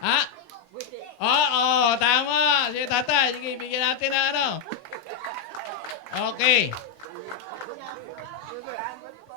Ha? Oo, tama. Sige, tatay. Sige, bigyan natin na ano. Okay.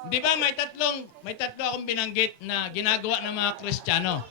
Di ba may tatlo akong binanggit na ginagawa ng mga Kristiyano.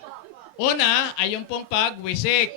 Una ay yung pong pagwisik.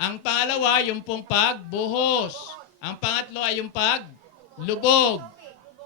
Ang pangalawa, yung pong pagbuhos. Ang pangatlo ay yung paglubog.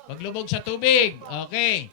Paglubog sa tubig. Okay.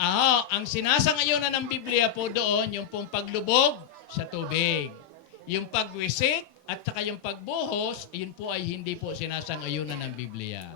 Ang sinasang-ayunan ng Biblia po doon, yung pong paglubog sa tubig. Yung pagwisik at saka yung pagbuhos, yun po ay hindi po sinasang-ayunan ng Biblia.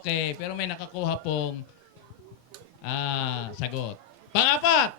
Okay, pero may nakakuha pong sagot. Pang-apat,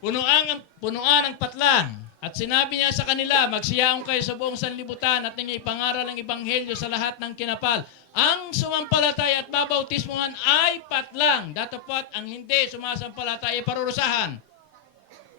punuan ang patlang. At sinabi niya sa kanila, magsiyaong kayo sa buong sanlibutan at ninyo ipangaral ang ebanghelyo sa lahat ng kinapal. Ang sumampalataya at babautismuhan ay patlang. Datapot ang hindi sumasampalataya ay parurusahan.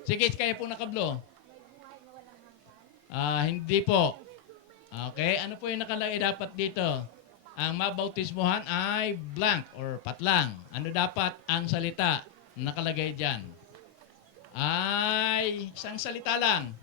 Sige, kayo po nakablo. Hindi po. Okay, ano po yung nakalagay dapat dito? Ang mabautismuhan ay blank or patlang. Ano dapat ang salita nakalagay dyan? Ay isang salita lang.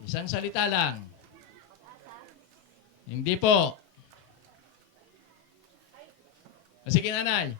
Isang salita lang. Hindi po. Sige, nanay.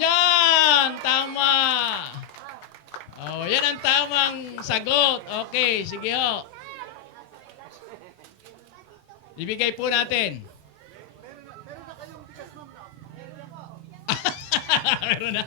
Yan! Tama! Yan ang tamang sagot. Okay, sige ho. Ibigay po natin. Meron na.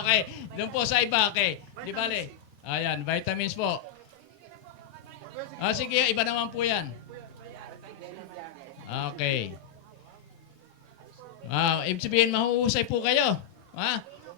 Okay, doon po sa iba. Okay, di bale. Ayan, vitamins po. Sige, iba naman po yan. Okay. Ibig sabihin, mahuhusay po kayo.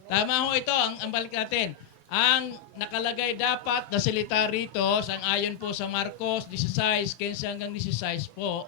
Tama ho ito, ang balik natin. Ang nakalagay dapat na salita rito, ayon po sa Marcos 16:15 hanggang 16 po,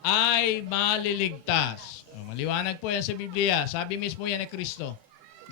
ay maliligtas. Maliwanag po yan sa Biblia. Sabi mismo yan ni Kristo.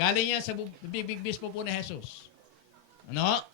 Galing yan sa bibig mismo po ni Jesus. Ano?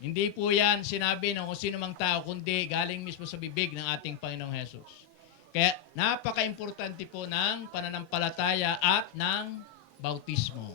Hindi po yan sinabi ng kung sino mang tao, kundi galing mismo sa bibig ng ating Panginoong Jesus. Kaya napaka-importante po ng pananampalataya at ng bautismo.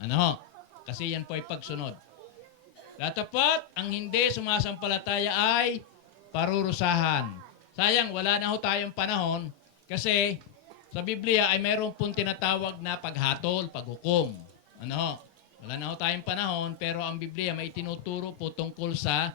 Ano? Kasi yan po ay pagsunod. Datapat, ang hindi sumasampalataya ay parurusahan. Sayang, wala na ho tayong panahon kasi sa Biblia ay mayroon pong tinatawag na paghatol, paghukom. Ano? Wala na ho tayong panahon pero ang Biblia may tinuturo po tungkol sa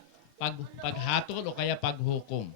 paghatol o kaya paghukom.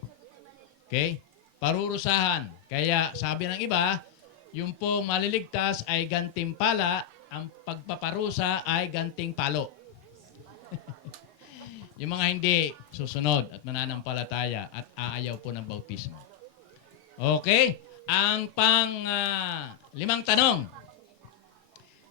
Okay? Parurusahan. Kaya sabi ng iba, yung pong maliligtas ay gantimpala, ang pagpaparusa ay ganting palo. Yung mga hindi susunod at mananampalataya at aayaw po ng bautismo. Okay? Ang limang tanong.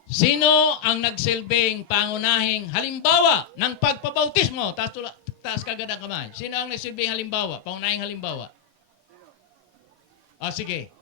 Sino ang nagsilbing pangunahing halimbawa ng pagpabautismo? Taas kagad ang kamay. Sino ang nagsilbing halimbawa? Pangunahing halimbawa? Sige.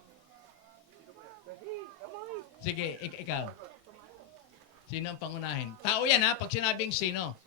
Sige, ikaw. Sino ang pangunahin? Tao yan ha, pag sinabing sino.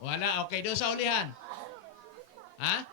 Wala, okay. Doon sa ulihan. Ha?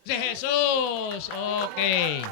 Si Jesus. Okay.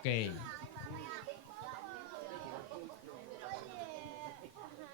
Okay.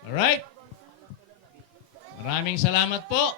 Alright? Maraming salamat po.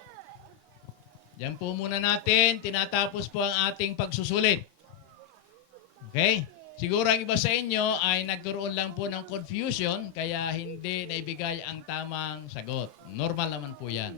Diyan po muna natin, tinatapos po ang ating pagsusulit. Okay? Siguro ang iba sa inyo ay nagkaroon lang po ng confusion, kaya hindi naibigay ang tamang sagot. Normal naman po yan.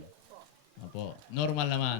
Opo, normal naman.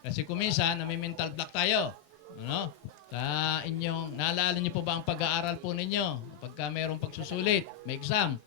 Kasi kuminsan, nami-mental block tayo. Ano? Sa inyong, naalala niyo po ba ang pag-aaral po ninyo? Pagka mayroong pagsusulit, may exam,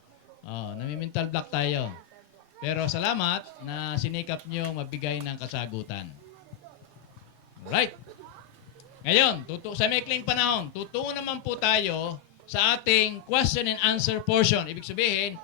nami-mental block tayo. Pero salamat na sinikap niyo mabigay ng kasagutan. Alright. Ngayon, sa maikling panahon, tutungo naman po tayo sa ating question and answer portion. Ibig sabihin,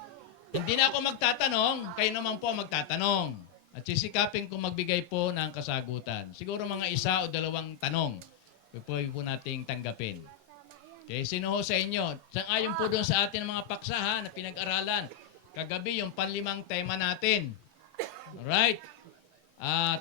hindi na ako magtatanong, kayo naman po magtatanong. At sisikapin ko magbigay po ng kasagutan. Siguro mga 1 o 2 tanong, pwede po nating tanggapin. Okay, sino ho sa inyo? Ayon po doon sa atin mga paksa na pinag-aralan. Kagabi yung 5 tema natin. Alright?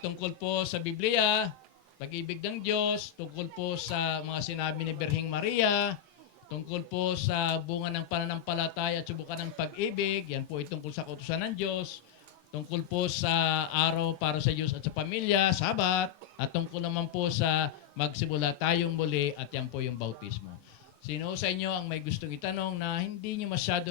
Tungkol po sa Biblia, pag-ibig ng Diyos, tungkol po sa mga sinabi ni Birheng Maria, tungkol po sa bunga ng pananampalataya at subukan ng pag-ibig, yan po ay tungkol sa kautusan ng Diyos, tungkol po sa araw para sa Diyos at sa pamilya, Sabat, at tungkol naman po sa magsimula tayong muli at yan po yung bautismo. Sino sa inyo ang may gustong itanong na hindi nyo masyado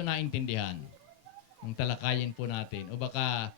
naintindihan? Ang talakayin po natin. O baka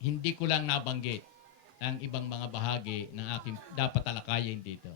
hindi ko lang nabanggit ang ibang mga bahagi ng aking dapat talakayin dito.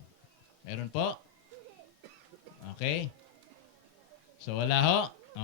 Meron po? Okay? So wala ho?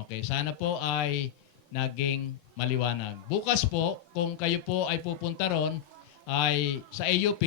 Okay, sana po ay naging maliwanag. Bukas po, kung kayo po ay pupunta ron, ay sa AUP,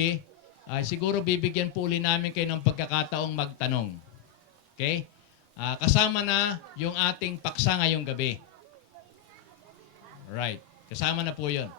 ay siguro bibigyan po uli namin kayo ng pagkakataong magtanong. Okay? Kasama na yung ating paksa ngayong gabi. Right. Kasama na po yun.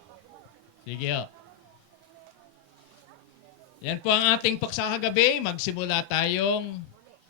Sige ho. Yan po ang ating paksa kagabi. Magsimula tayong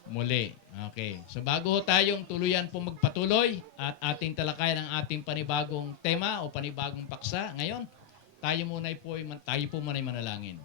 muli. Okay. So bago ho tayong tuluyan po magpatuloy at ating talakayan ang ating panibagong tema o panibagong paksa, ngayon, tayo po muna ay manalangin.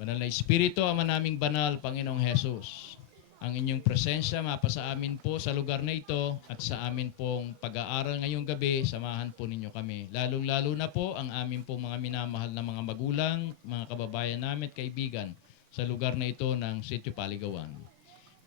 Banal na Espiritu, Ama naming banal, Panginoong Hesus, ang inyong presensya mapasa amin po sa lugar na ito at sa amin pong pag-aaral ngayong gabi, samahan po ninyo kami. Lalong-lalo na po ang amin pong mga minamahal na mga magulang, mga kababayan namin at kaibigan sa lugar na ito ng Sitio Paligawan.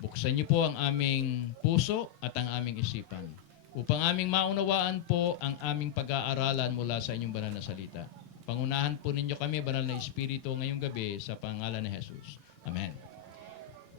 Buksan niyo po ang aming puso at ang aming isipan upang aming maunawaan po ang aming pag-aaralan mula sa inyong banal na salita. Pangunahan po ninyo kami, Banal na Espiritu, ngayong gabi sa pangalan ni Jesus. Amen.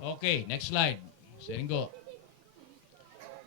Okay, next slide. Seringo.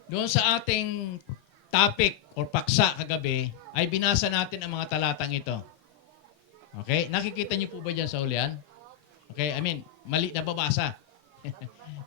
Doon sa ating topic or paksa kagabi, ay binasa natin ang mga talatang ito. Okay? Nakikita niyo po ba dyan sa ulian? Okay, mali, nababasa.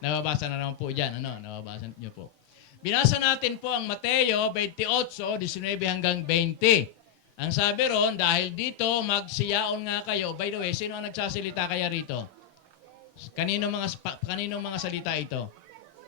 Nababasa na naman po dyan. Nababasa niyo po. Binasa natin po ang Mateo 28:19 hanggang 20. Ang sabi ron, dahil dito magsiyaon nga kayo. By the way, sino ang nagsasalita kaya rito? Kaninong mga salita ito?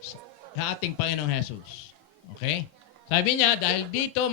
Sa ating Panginoong Jesus. Okay? Sabi niya, dahil dito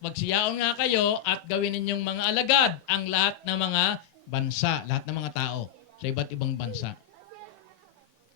magsiyaon nga kayo at gawin ninyong mga alagad ang lahat ng mga bansa, lahat ng mga tao sa iba't ibang bansa.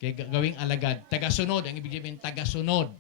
Okay, gawing alagad. Tagasunod. Ang ibig sabihin, tagasunod.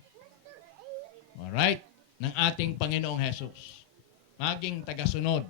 Alright? Ng ating Panginoong Jesus. Maging tagasunod.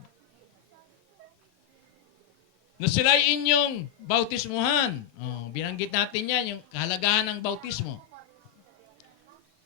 Na sila'y inyong bautismuhan. Binanggit natin yan, yung kahalagahan ng bautismo.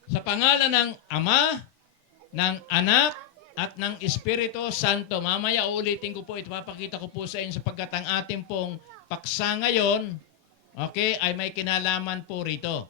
Sa pangalan ng Ama, ng Anak, at ng Espiritu Santo. Mamaya ulitin ko po, ipapakita ko po sa inyo sapagkat ang ating pong paksa ngayon, okay, ay may kinalaman po rito.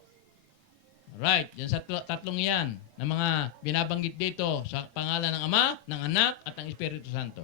Alright, yan sa tatlong yan na mga binabanggit dito sa pangalan ng Ama, ng Anak, at ng Espiritu Santo.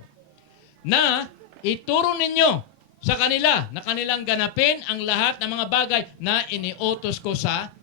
Na ituro ninyo sa kanila na kanilang ganapin ang lahat ng mga bagay na iniutos ko sa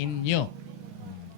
inyo.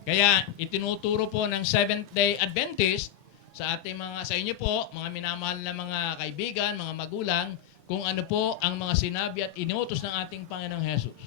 Kaya itinuturo po ng Seventh-day Adventist sa inyo po, mga minamahal na mga kaibigan, mga magulang, kung ano po ang mga sinabi at inutos ng ating Panginoong Jesus.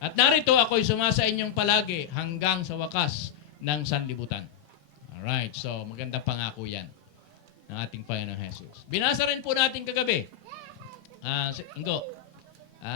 At narito ako'y sumasa inyong palagi hanggang sa wakas ng sanlibutan. Alright, so magandang pangako yan ng ating Panginoong Jesus. Binasa rin po natin kagabi.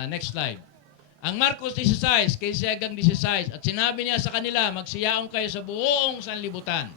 Next slide. Ang Marcos 16, kay Segang 16, at sinabi niya sa kanila, magsiyaong kayo sa buong sanlibutan.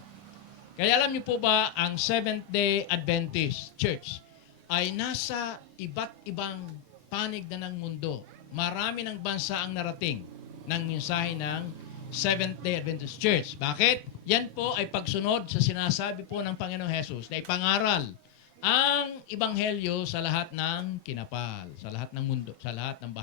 Kaya alam niyo po ba, ang Seventh-day Adventist Church ay nasa iba't ibang panig na ng mundo. Marami ng bansa ang narating ng mensahe ng Seventh-day Adventist Church. Bakit? Yan po ay pagsunod sa sinasabi po ng Panginoong Hesus na ipangaral ang ebanghelyo sa lahat ng kinapal, sa lahat ng mundo, sa lahat ng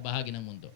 bahagi ng mundo.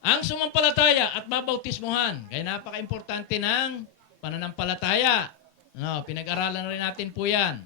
Ang sumampalataya at mabautismuhan, kaya napaka-importante ng pananampalataya. No, pinag-aralan na rin natin po yan.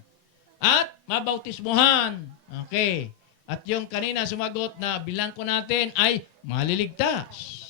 At mabautismuhan. Okay. At yung kanina sumagot na bilang ko natin ay maliligtas.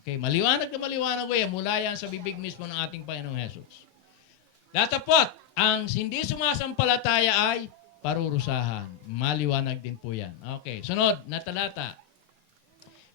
Okay. Maliwanag na maliwanag ko yan. Mula yan sa bibig mismo ng ating Panginoong Hesus. Datapot, ang hindi sumasampalataya ay parurusahan. Maliwanag din po yan. Okay. Sunod na talata.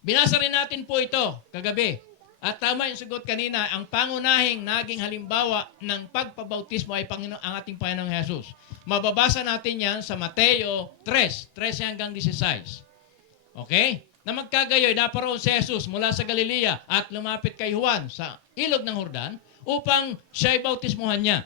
Binasa rin natin po ito kagabi. At tama yung sagot kanina, ang pangunahing naging halimbawa ng pagpabautismo ay ang ating Panginoong Hesus. Mababasa natin yan sa Mateo 3, 13 hanggang 16. Okay? Na magkagayoy, naparoon si Jesus mula sa Galilea at lumapit kay Juan sa ilog ng Jordan upang siya'y bautismuhan niya.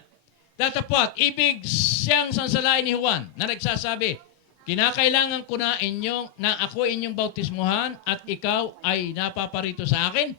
Datapot, ibig siyang sansalain ni Juan na nagsasabi, kinakailangan ko na ako inyong bautismuhan at ikaw ay napaparito sa akin?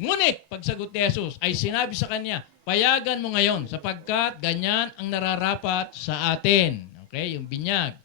Ngunit, pagsagot ni Jesus, ay sinabi sa kanya, payagan mo ngayon sapagkat ganyan ang nararapat sa atin. Okay, yung binyag.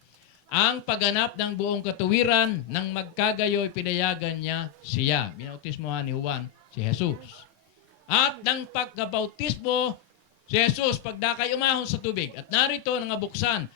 Ang pagganap ng buong katuwiran ng magkagayoy pinayagan niya siya. Binautismohan ni Juan si Jesus. At ng pagkabautismo, si Jesus pagdakay umahon sa tubig at narito nangabuksan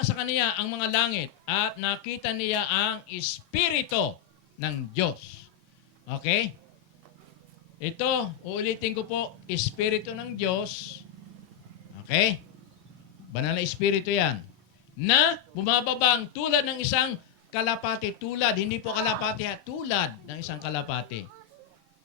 sa kaniya ang mga langit at nakita niya ang Espiritu ng Diyos. Okay? Ito, uulitin ko po, Espiritu ng Diyos, okay? Banal na Espiritu yan, na bumababang tulad ng isang kalapati, hindi po kalapati, tulad ng isang kalapati.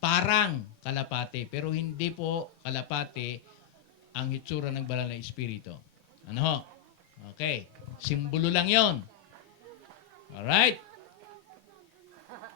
Parang kalapati, pero hindi po kalapati ang hitsura ng banal na Espiritu. Ano ho? Okay, simbolo lang yon. Alright?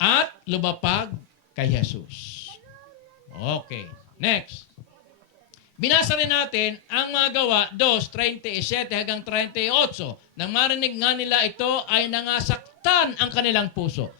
At lumapag kay Jesus. Okay. Next. Binasa rin natin ang mga gawa 2:37 hanggang 38. Nang marinig nga nila ito ay nangasaktan ang kanilang puso.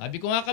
Sabi ko nga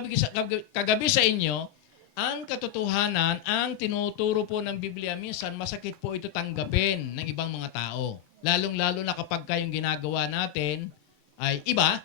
kagabi sa inyo, ang katotohanan, ang tinuturo po ng Biblia, minsan masakit po ito tanggapin ng ibang mga tao. Lalong-lalo na kapag kayong ginagawa natin ay iba.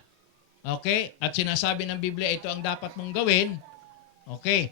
Okay? At sinasabi ng Biblia, ito ang dapat mong gawin. Okay.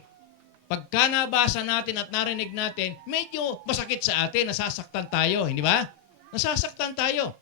Pagka nabasa natin at narinig natin, medyo masakit sa atin, nasasaktan tayo, hindi ba? Nasasaktan tayo.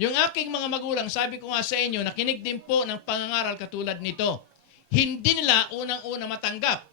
Yung aking mga magulang, sabi ko nga sa inyo, nakinig din po ng pangangaral katulad nito. Hindi nila unang-una matanggap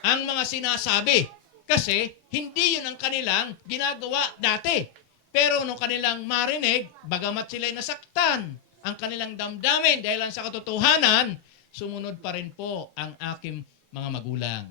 ang mga sinasabi kasi hindi yun ang kanilang ginagawa dati. Pero nung kanilang marinig, bagamat sila'y nasaktan ang kanilang damdamin dahil lang sa katotohanan, sumunod pa rin po ang aking mga magulang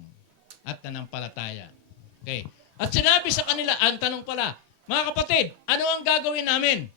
at nanampalataya. Okay. At sinabi sa kanila, ang tanong pala, mga kapatid, ano ang gagawin namin?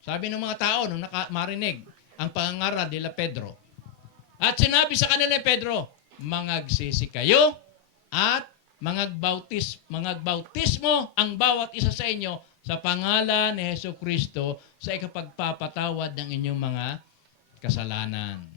Sabi ng mga tao nung marinig ang pangangaral nila Pedro. At sinabi sa kanila ni Pedro, mangagsisi kayo at mangagbautismo ang bawat isa sa inyo sa pangalan ni Jesucristo sa ikapagpapatawad ng inyong mga kasalanan.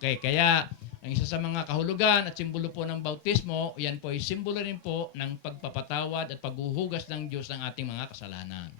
Okay, kaya ang isa sa mga kahulugan at simbolo po ng bautismo, yan po ay simbolo rin po ng pagpapatawad at paghuhugas ng Diyos ng ating mga kasalanan.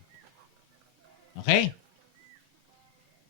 Okay?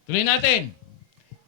Tuloy natin.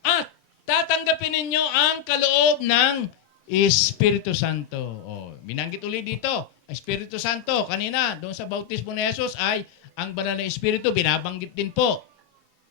At tatanggapin ninyo ang kaloob ng Espiritu Santo. Binanggit ulit dito. Espiritu Santo, kanina, doon sa bautismo ni Jesus ay ang banal na Espiritu, binabanggit din po.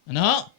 Ano?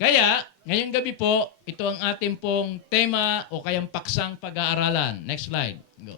Kaya, ngayong gabi po, ito ang ating pong tema o kayang paksang pag-aaralan. Next slide. Go.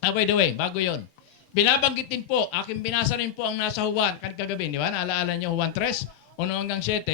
By the way, bago yon, binabanggit din po, aking binasa rin po ang nasa Juan, kagabi, di ba? Naalaala niyo Juan 3, 1 hanggang 7.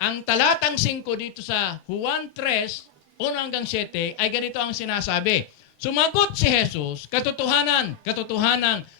Ang talatang 5 dito sa Juan 3, 1 hanggang 7, ay ganito ang sinasabi. Sumagot si Jesus, katotohanan,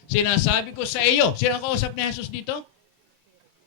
sinasabi ko sa iyo. Sino ang kausap ni Jesus dito?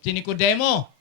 Si Nicodemos.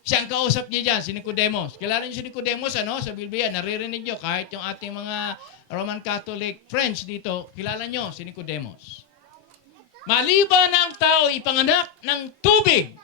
Siya ang kausap niya dyan, si Nicodemus. Kilala niyo si Nicodemus, ano? Sa Biblia, naririnig niyo, kahit yung ating mga Roman Catholic friends dito, kilala niyo si Nicodemus. Maliban na ang tao ipanganak ng tubig,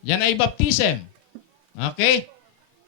yan ay baptism. Okay?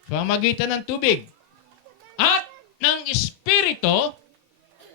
Pamagitan ng tubig. At ng Espiritu,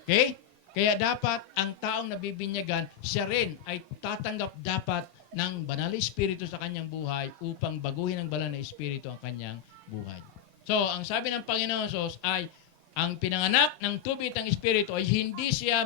okay? Kaya dapat ang taong nabibinyagan, siya rin ay tatanggap dapat ng banal na Espiritu sa kanyang buhay upang baguhin ng banal na Espiritu ang kanyang buhay. So, ang sabi ng Panginoon Sos ay, ang pinanganak ng tubig at ng Espiritu ay hindi siya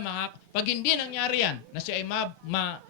pag hindi nangyari yan, na siya ay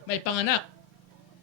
may panganak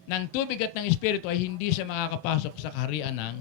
ng tubig at ng Espiritu, ay hindi siya makakapasok sa kaharian ng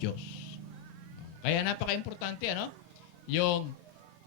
Diyos. Kaya napaka-importante, ano? Yung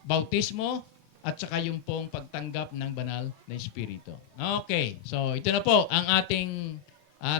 bautismo at saka yung pong pagtanggap ng banal na Espiritu. Okay, so ito na po ang ating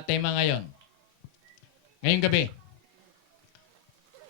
tema ngayon. Ngayong gabi,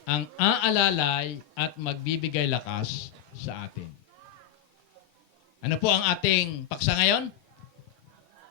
ang aalalay at magbibigay lakas sa atin. Ano po ang ating paksa ngayon?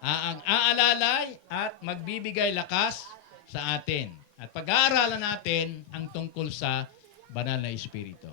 Ang aalalay at magbibigay lakas sa atin. At pag-aaralan natin ang tungkol sa banal na Espiritu.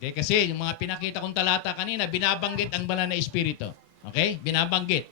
Okay? Kasi yung mga pinakita kong talata kanina, binabanggit ang banal na Espiritu. Okay? Binabanggit.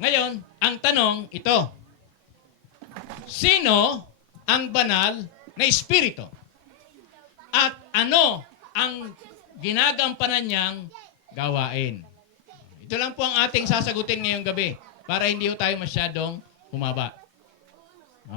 Ngayon, ang tanong ito. Sino ang banal na Espiritu? At ano ang ginagampanan niyang gawain? Ito lang po ang ating sasagutin ngayong gabi para hindi tayo masyadong humaba.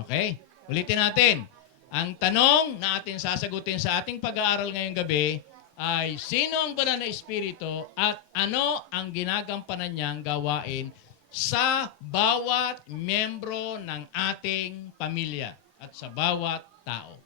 Okay? Ulitin natin. Ang tanong na ating sasagutin sa ating pag-aaral ngayong gabi ay sino ang banal na Espiritu at ano ang ginagampanan niyang gawain sa bawat miyembro ng ating pamilya at sa bawat tao.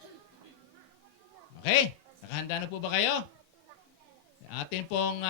Okay? Nakahanda na po ba kayo? Atin pong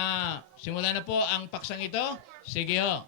simulan na po ang paksang ito. Sige ho.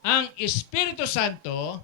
Ang Espiritu Santo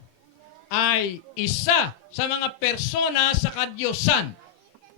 ay isa sa mga persona sa kadyosan.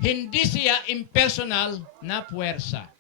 Hindi siya impersonal na puwersa.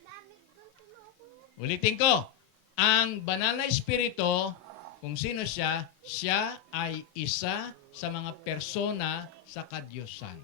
Ulitin ko. Ang banal na Espiritu, kung sino siya, siya ay isa sa mga persona sa kadyosan.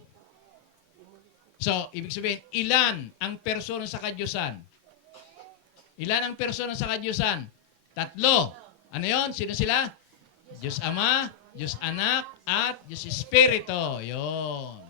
So, ibig sabihin, ilan ang persona sa kadyosan? Ilan ang persona sa kadyosan? 3. Ano yon? Sino sila? Diyos Ama, Diyos Anak, at Diyos Espiritu. Yon.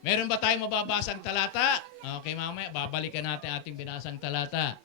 Meron ba tayong mababasang talata? Okay, mamaya, babalikan natin ating binasang talata.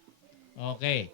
Okay.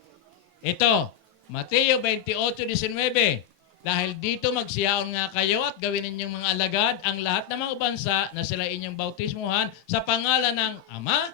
Ito, Mateo 28:19. Dahil dito magsiyaon nga kayo at gawin ninyong mga alagad ang lahat ng mga bansa na sila inyong bautismuhan sa pangalan ng Ama,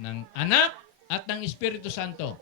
ng Anak, at ng Espiritu Santo.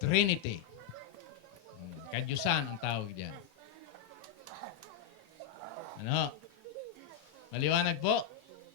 Trinity. Kadyusan ang tawag diyan. Ano? Maliwanag po?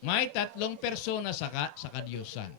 May 3 persona sa kadyusan.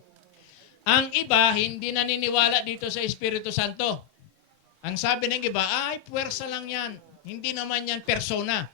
Ang iba, hindi naniniwala dito sa Espiritu Santo. Ang sabi ng iba, ay, puwersa lang yan. Hindi naman yan persona.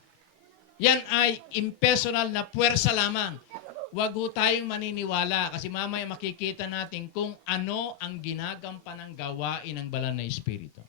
Yan ay impersonal na puwersa lamang. Huwag ho tayong maniniwala kasi mamaya makikita natin kung ano ang ginagampan ng gawain ng banal na Espiritu.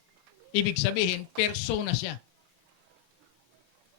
Ibig sabihin, persona siya.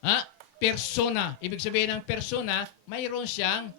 Ha? Persona. Ibig sabihin ng persona, mayroon siyang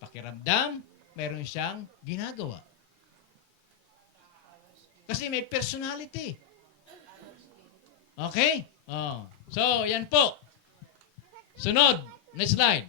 pakiramdam, mayroon siyang ginagawa. Kasi may personality. Okay? Oh. So, yan po. Sunod na slide.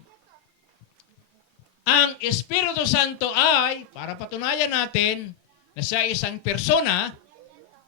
Ang Espiritu Santo ay, para patunayan natin na siya isang persona,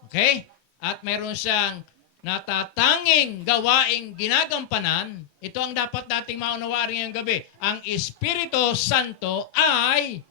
okay? At mayroon siyang natatanging gawaing ginagampanan, ito ang dapat nating maunawaan ngayong gabi. Ang Espiritu Santo ay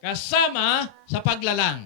kasama sa paglalang.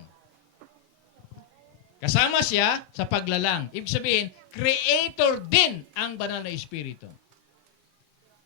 Kasama siya sa paglalang. Ibig sabihin, creator din ang banal na Espiritu.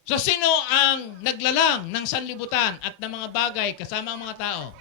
So, sino ang naglalang ng sanlibutan at ng mga bagay kasama ang mga tao?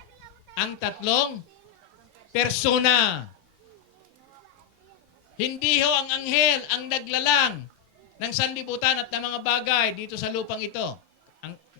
Ang 3 persona. Hindi ho ang anghel ang naglalang ng sanlibutan at ng mga bagay dito sa lupang ito.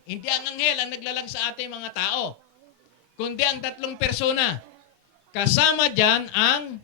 Hindi ang anghel ang naglalang sa ating mga tao, kundi ang 3 persona. Kasama dyan ang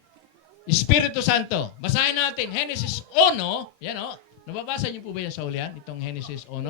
Espiritu Santo. Basahin natin, Genesis 1, yan o, Nababasa niyo po ba yan sa ulian? Itong Genesis 1?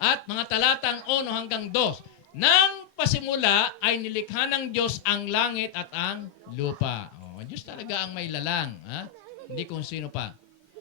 At mga talatang 1 hanggang 2. Nang pasimula ay nilikha ng Diyos ang langit at ang lupa. Diyos talaga ang may lalang. Ha? Hindi kung sino pa.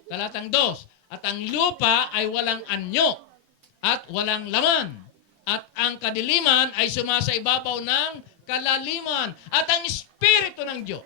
Talatang 2. At ang lupa ay walang anyo at walang laman. At ang kadiliman ay sumasa ibabaw ng kalaliman. At ang Espiritu ng Diyos,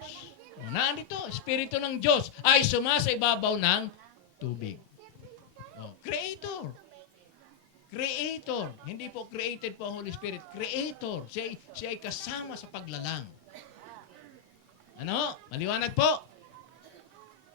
nandito, Espiritu ng Diyos ay sumasa ibabaw ng tubig. Creator. Creator. Hindi po created po ang Holy Spirit. Creator. Siya ay kasama sa paglalang. Ano? Maliwanag po.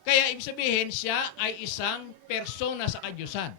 Kaya ibig sabihin, siya ay isang persona sa kadyusan.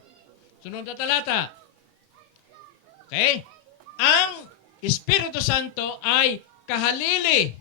Sunod na talata. Okay? Ang Espiritu Santo ay kahalili.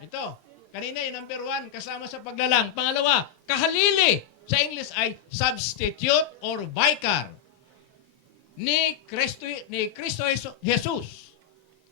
Ito. Kanina yung number 1, kasama sa paglalang. Pangalawa, kahalili. Sa English ay substitute or vicar ni Kristo Jesus.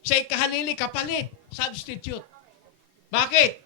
Siya'y kahalili, kapalit, substitute. Bakit?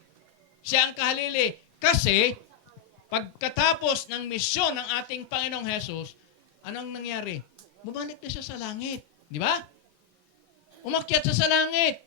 Siya ang kahalili kasi pagkatapos ng misyon ng ating Panginoong Jesus, anong nangyari? Bumalik na siya sa langit. Di ba? Umakyat siya sa langit.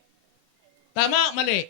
Tama, mali?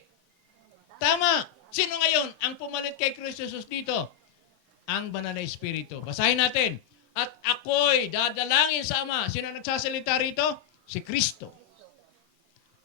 Tama. Sino ngayon ang pumalit kay Kristo Jesus dito? Ang banal na Espiritu. Basahin natin. At ako'y dadalangin sa Ama. Sino nagsasalita rito? Si Kristo.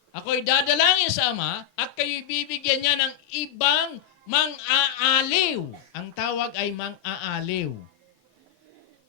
Ako'y dadalangin sa Ama at kayo'y bibigyan niya ng ibang mang-aaliw. Ang tawag ay mang-aaliw.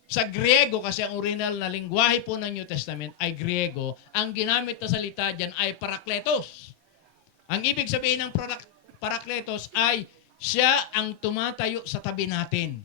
Sa Griego, kasi ang original na lingwahe po ng New Testament ay Griego, ang ginamit na salita dyan ay parakletos. Ang ibig sabihin ng parakletos ay siya ang tumatayo sa tabi natin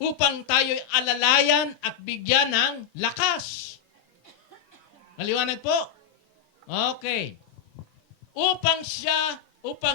upang tayo'y alalayan at bigyan ng lakas. Maliwanag po? Okay. Upang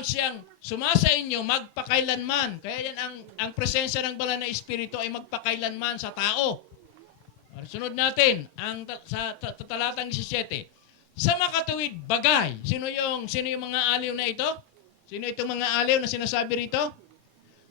siyang sumasa inyo magpakailanman. Kaya yan ang presensya ng banal na Espiritu ay magpakailanman sa tao. Sunod natin sa talatang 17. Sa makatuwid bagay. Sino yung mga aliw na ito? Sino itong mga aliw na sinasabi rito?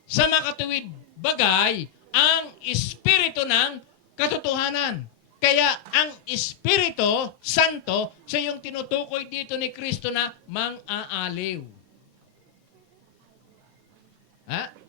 Sa makatuwid bagay, ang Espiritu ng katotohanan. Kaya ang Espiritu Santo, siya yung tinutukoy dito ni Kristo na mang-aaliw.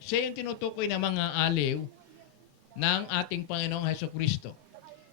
Siya yung tinutukoy na mang-aaliw ng ating Panginoong Hesukristo.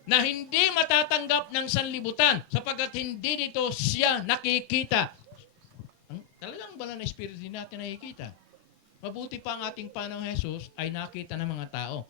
Na hindi matatanggap ng sanlibutan sapagkat hindi dito siya nakikita. Talagang banal na Espiritu din natin nakikita. Mabuti pa ang ating Panginoong Jesus ay nakita ng mga tao.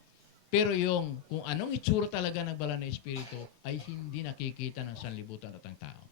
Pero yung kung anong itsura talaga ng banal na Espiritu ay hindi nakikita ng sanlibutan at ang tao.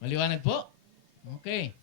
Maliwanag po? Okay.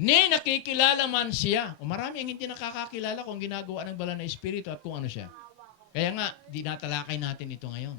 Ni nakikilala man siya. O marami ang hindi nakakakilala kung ginagawa ng banal na Espiritu at kung ano siya. Kaya nga, dinatalakay natin ito ngayon.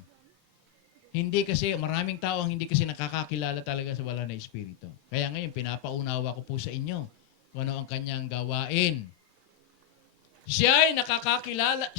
Hindi kasi, maraming tao ang hindi kasi nakakakilala talaga sa banal na Espiritu. Kaya ngayon, pinapaunawa ko po sa inyo kung ano ang kanyang gawain. Siya'y nakakakilala,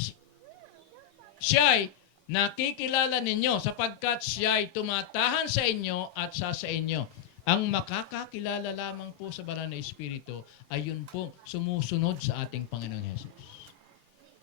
siya'y nakikilala ninyo sapagkat siya'y tumatahan sa inyo at sa inyo. Ang makakakilala lamang po sa banal na Espiritu ay yun po sumusunod sa ating Panginoong Hesus.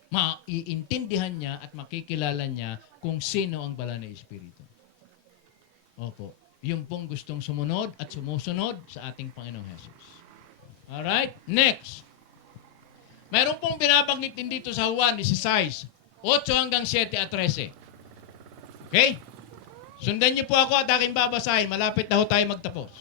Maiintindihan niya at makikilala niya kung sino ang banal na Espiritu. Opo. Yung pong gustong sumunod at sumusunod sa ating Panginoong Hesus. Alright? Next. Mayroon pong binabanggit din dito sa Juan 16, 8 hanggang 7 at 13. Okay? Sundan niyo po ako at aking babasahin. Malapit na ho tayo magtapos.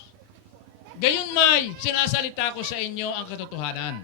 Gayon may sinasalita ko sa inyo ang katotohanan.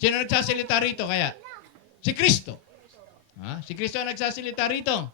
Sino nagsasalita rito kaya? Si Kristo. Si Kristo ang nagsasalita rito.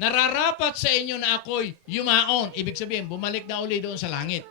Nararapat sa inyo na ako'y yumaon. Ibig sabihin, bumalik na uli doon sa langit.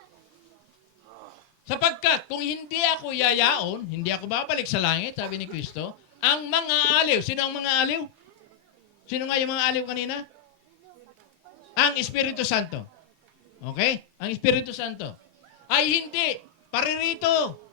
Sapagkat kung hindi ako yayaon, hindi ako babalik sa langit, sabi ni Kristo, ang mga aliw. Sino ang mga aliw? Sino nga yung mga aliw kanina? Ang Espiritu Santo. Okay? Ang Espiritu Santo. Ay hindi. Paririto.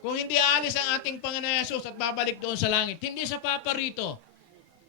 Kung hindi aalis ang ating Panginoon Yesus at babalik doon sa langit, hindi sa paparito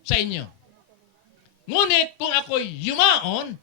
sa inyo. Ngunit kung ako'y yumaon,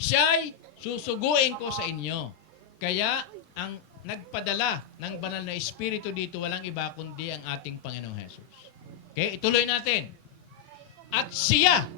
siya'y susuguin ko sa inyo. Kaya ang nagpadala ng banal na Espiritu dito, walang iba kundi ang ating Panginoong Jesus. Okay, ituloy natin. At siya,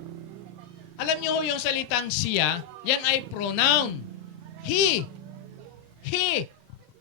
alam niyo ho yung salitang siya, yan ay pronoun. He,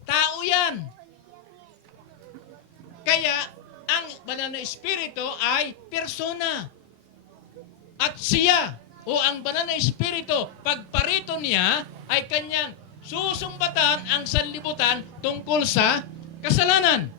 tao yan. Kaya, ang banal na Espiritu ay persona. At siya, o ang banal na Espiritu, pagparito niya, ay kanyang susumbatan ang sanlibutan tungkol sa kasalanan.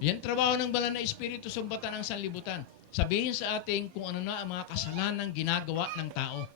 Yan trabaho ng banal na Espiritu, sumbatan ang sanlibutan. Sabihin sa atin kung ano na ang mga kasalanan ginagawa ng tao.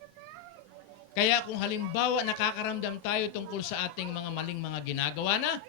Kaya kung halimbawa nakakaramdam tayo tungkol sa ating mga maling mga ginagawa na,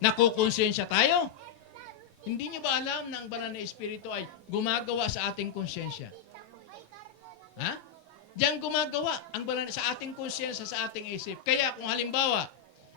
nakukonsensya tayo, hindi niyo ba alam na ang banal na Espiritu ay gumagawa sa ating konsensya? Diyan gumagawa ang banal sa ating konsensya, sa ating isip. Kaya kung halimbawa,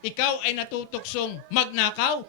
ikaw ay natutuksong magnakaw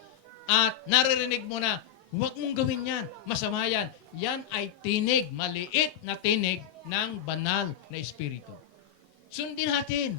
at naririnig mo na, huwag mong gawin yan, masama yan. Yan ay tinig, maliit na tinig ng banal na Espiritu. Sundin natin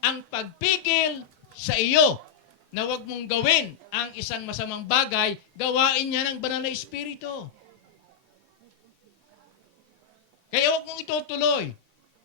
ang pagpigil sa iyo na huwag mong gawin ang isang masamang bagay, gawain niya ng banal na Espiritu. Kaya huwag mong itutuloy.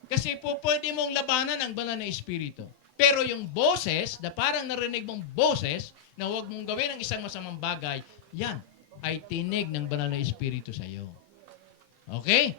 Kasi po pwede mong labanan ang banal na Espiritu. Pero yung boses, na parang narinig mong boses, na huwag mong gawin ang isang masamang bagay, yan ay tinig ng banal na Espiritu sa iyo. Okay?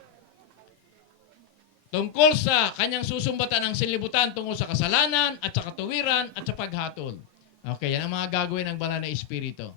Tungkol sa kanyang susumbatan ng sanlibutan tungkol sa kasalanan at sa katuwiran at sa paghatol. Okay, yan ang mga gagawin ng banal na Espiritu.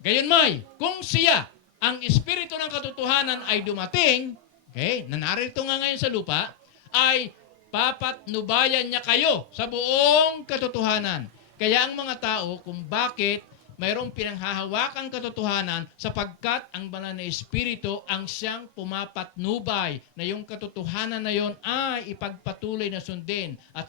Gayunmay, kung siya, ang Espiritu ng katotohanan ay dumating, okay, na narito nga ngayon sa lupa, ay papatnubayan niya kayo sa buong katotohanan. Kaya ang mga tao, kung bakit mayroong pinanghahawakang katotohanan, sapagkat ang banal na Espiritu ang siyang pumapatnubay na yung katotohanan na yon ay ipagpatuloy na sundin at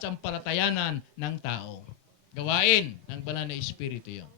sampalatayanan ng tao. Gawain ng banal na Espiritu yon.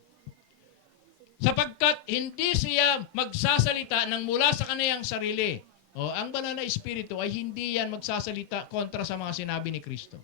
Sapagkat hindi siya magsasalita ng mula sa kaniyang sarili. Ang banal na Espiritu ay hindi yan magsasalita kontra sa mga sinabi ni Kristo.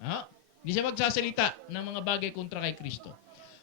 Hindi siya magsasalita ng mga bagay kontra kay Kristo.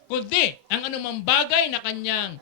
Kundi, ang anumang bagay na kanyang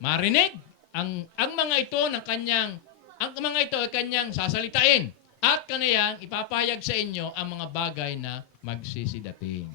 marinig, ang mga ito ay kanyang sasalitain at kaniyang ipapahayag sa inyo ang mga bagay na magsisidating.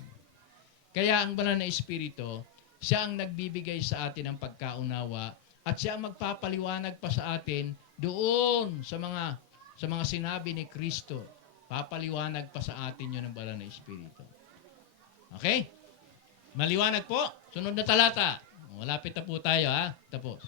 Kaya ang banal na Espiritu, siya ang nagbibigay sa atin ng pagkaunawa at siya ang magpapaliwanag pa sa atin doon sa mga sinabi ni Kristo. Papaliwanag pa sa atin yun ng banal na Espiritu. Okay? Maliwanag po. Sunod na talata. Malapit na po tayo, Tapos.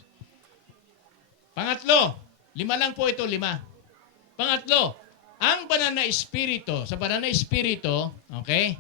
Pangatlo. 5 lang po ito, 5. Pangatlo. Ang banal na Espiritu, sa banal na Espiritu, okay,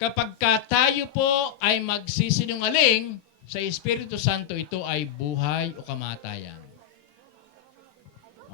kapag tayo po ay magsisinungaling sa Espiritu Santo, ito ay buhay o kamatayan.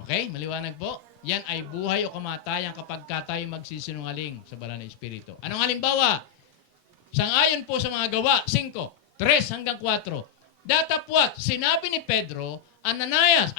Okay? Maliwanag po? Yan ay buhay o kamatayan kapag tayo magsisinungaling sa banal na Espiritu. Anong halimbawa? Sangayon po sa mga gawa, 5:3-4. Datapwat, sinabi ni Pedro, Ananias,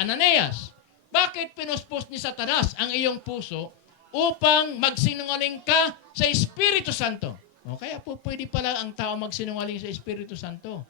bakit pinuspos ni Satanas ang iyong puso upang magsinungaling ka sa Espiritu Santo? Kaya po pwede pala ang tao magsinungaling sa Espiritu Santo.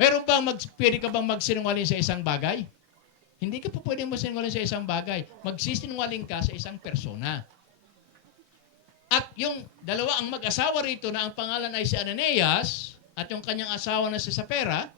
Pwede ka bang magsinungaling sa isang bagay? Hindi ka po pwedeng magsinungaling sa isang bagay. Magsisinungaling ka sa isang persona. At yung dalawa ang mag-asawa rito na ang pangalan ay si Ananias at yung kanyang asawa na si Sapphira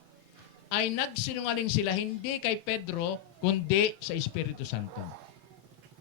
ay nagsinungaling sila hindi kay Pedro kundi sa Espiritu Santo.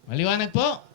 Maliwanag po?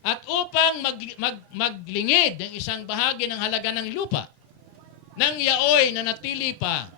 At upang maglingid ang isang bahagi ng halaga ng lupa ng yaoy na natili pa,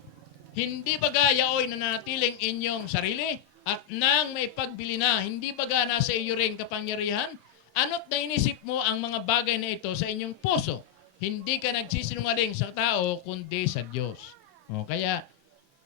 hindi baga yaoy na nanatiling inyong sarili? At nang may pagbili na, hindi baga nasa iyo ring kapangyarihan? Ano't nainisip mo ang mga bagay na ito sa inyong puso? Hindi ka nagsisinungaling sa tao, kundi sa Diyos. Kaya,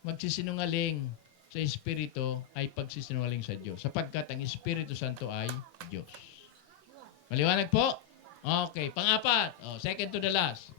magsisinungaling sa Espiritu ay pagsisinungaling sa Diyos. Sapagkat ang Espiritu Santo ay Diyos. Maliwanag po? Okay. Pang-apat. Second to the last.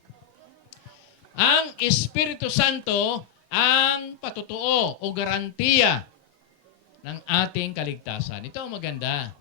Ang Espiritu Santo ang patutuo o garantiya ng ating kaligtasan. Ito ang maganda.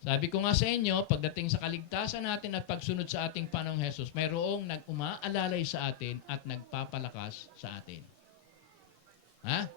Sabi ko nga sa inyo, pagdating sa kaligtasan natin at pagsunod sa ating Panginoong Hesus, mayroong nag-umaalalay sa atin at nagpapalakas sa atin. Ha?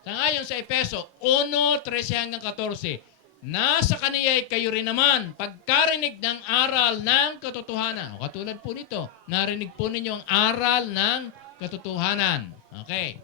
Sangayon sa Efeso 1:13-14, nasa kaniya'y kayo rin naman, pagkarinig ng aral ng katotohanan. O katulad po nito, narinig po ninyo ang aral ng katotohanan. Okay.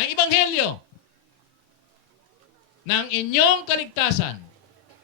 Ng Ebanghelyo, ng inyong kaligtasan,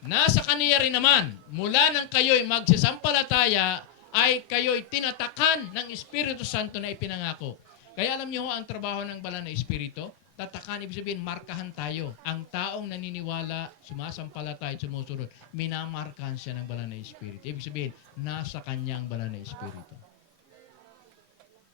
nasa kaniya rin naman, mula nang kayo'y magsisampalataya, ay kayo'y tinatakan ng Espiritu Santo na ipinangako. Kaya alam niyo ho, ang trabaho ng banal na Espiritu, tatakan, ibig sabihin, markahan tayo. Ang taong naniniwala, sumasampalataya, sumusunod, minamarkahan siya ng banal na Espiritu. Ibig sabihin, nasa kanyang banal na Espiritu.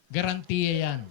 Garantiya yan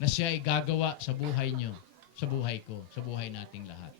na siya ay gagawa sa buhay niyo, sa buhay ko, sa buhay nating lahat.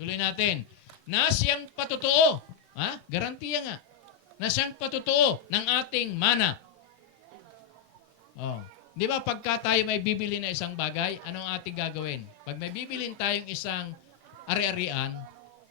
Tuloy natin. Na siyang patutuo, garantiya nga, na siyang patutuo ng ating mana. Oh. Di ba pagka tayo may bibili na isang bagay, anong ating gagawin? Pag may bibilin tayong isang ari-arian,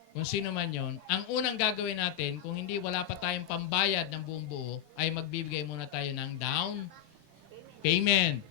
kung sino man yon, ang unang gagawin natin, kung hindi wala pa tayong pambayad ng buong buo, ay magbibigay muna tayo ng down payment.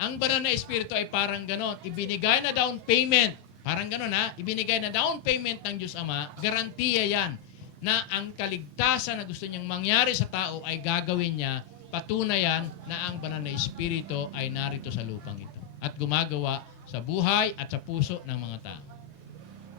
Ang banal na Espiritu ay parang ganon, ibinigay na down payment. Parang gano'n ibinigay na down payment ng Diyos Ama, garantiya yan na ang kaligtasan na gusto niyang mangyari sa tao ay gagawin niya, patunayan na ang banal na Espiritu ay narito sa lupang ito at gumagawa sa buhay at sa puso ng mga tao.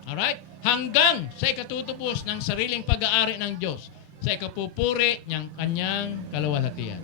Alright? Hanggang sa ikatutubos ng sariling pag-aari ng Diyos, sa ikapupuri niyang kanyang kaluwalhatian.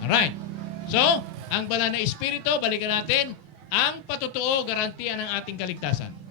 Alright? So, ang banal na Espiritu, balikan natin, ang patutuo, garantiya ng ating kaligtasan.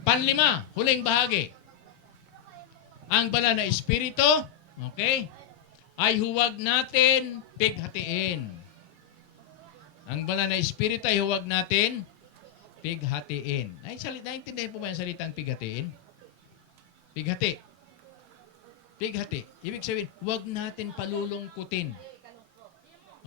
Panlima, huling bahagi. Ang banal na Espiritu, okay, ay huwag natin pighatiin. Ang banal na Espiritu ay huwag natin pighatiin. Naintindihan po ba yung salitang pighatiin? Pighati. Pighati. Ibig sabihin, huwag natin palulungkutin.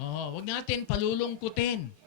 Huwag natin palulungkutin.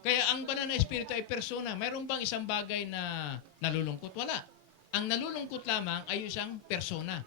Kaya ang banal na Espiritu ay persona. Mayroon bang isang bagay na nalulungkot? Wala. Ang nalulungkot lamang ay isang persona.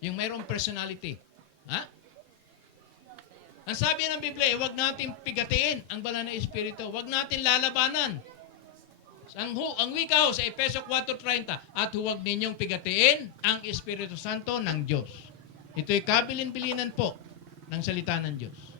Yung mayroong personality. Ha? Ang sabi ng Biblia, huwag natin pigatiin ang banal na Espiritu. Huwag natin lalabanan. Ang wika ho sa Efeso 4:30, at huwag ninyong pigatiin ang Espiritu Santo ng Diyos. Ito'y kabilin-bilinan po ng salita ng Diyos.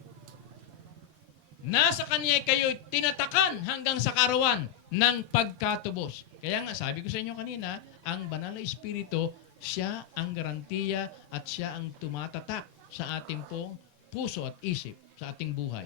Nasa Kanya kayo tinatakan hanggang sa karawan ng pagkatubos. Kaya nga, sabi ko sa inyo kanina, ang banal na Espiritu, siya ang garantiya at siya ang tumatatak sa ating pong puso at isip, sa ating buhay.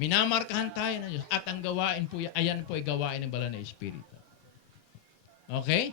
Minamarkahan tayo ng Diyos at ang gawain po, ayan po ay gawain ng banal na Espiritu. Okay?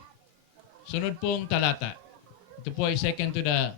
Sunod pong talata. Ito po ay second to the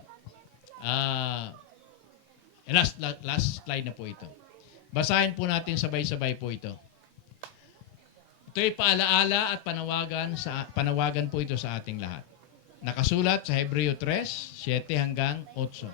last slide na po ito. Basahin po natin sabay-sabay po ito. Ito'y paalaala at panawagan po ito sa ating lahat. Nakasulat sa Hebreo 3:7-8.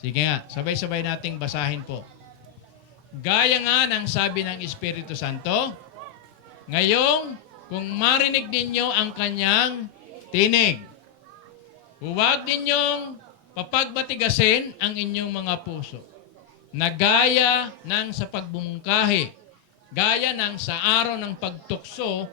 Sige nga, sabay-sabay nating basahin po. Gaya nga ng sabi ng Espiritu Santo, ngayong kung marinig ninyo ang kanyang tinig, huwag ninyong papagbatigasin ang inyong mga puso, na gaya ng sa pagbungkahi, gaya ng sa araw ng pagtukso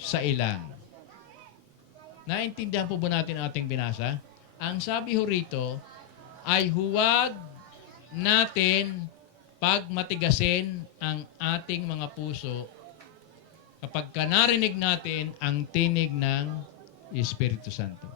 sa ilang. Naintindihan po ba natin ang ating binasa? Ang sabi ho rito ay huwag natin pagmatigasin ang ating mga puso kapag narinig natin ang tinig ng Espiritu Santo.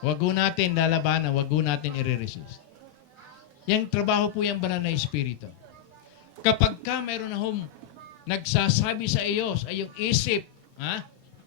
Huwag natin lalabanan, huwag natin i-resist. Yang trabaho po yung banal na Espiritu. Kapag ka mayroon na nagsasabi sa iyo, sa iyong isip,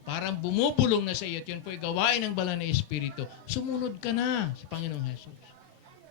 parang bumubulong na sa iyo, at yun po ay gawain ng banal na Espiritu, sumunod ka na sa Panginoong Hesus.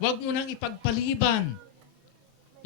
Huwag mo nang ipagpaliban.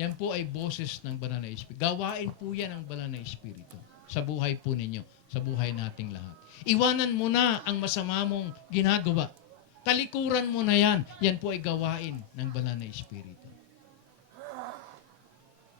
Yan po ay boses ng banal na Espiritu. Gawain po yan ng banal na Espiritu sa buhay po ninyo, sa buhay nating lahat. Iwanan mo na ang masama mong ginagawa. Talikuran mo na yan. Yan po ay gawain ng banal na Espiritu.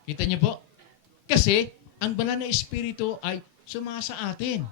Kita niyo po? Kasi, ang banal na Espiritu ay sumasa atin.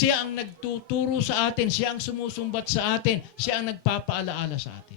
Siya ang nagtuturo sa atin. Siya ang sumusumbat sa atin. Siya ang nagpapaalaala sa atin.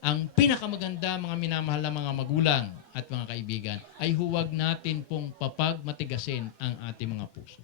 Ang pinakamaganda, mga minamahal na mga magulang at mga kaibigan, ay huwag natin pong papagmatigasin ang ating mga puso.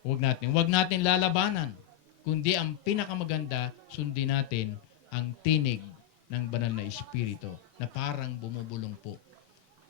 Huwag natin lalabanan. Kundi ang pinakamaganda, sundin natin ang tinig ng banal na Espiritu na parang bumubulong po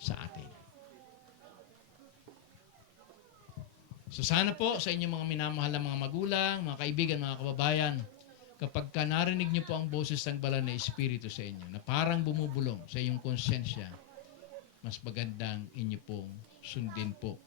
sa atin. So sana po sa inyong mga minamahal na mga magulang, mga kaibigan, mga kababayan, kapag ka narinig niyo po ang boses ng banal na Espiritu sa inyo, na parang bumubulong sa inyong konsensya, mas magandang inyo pong sundin po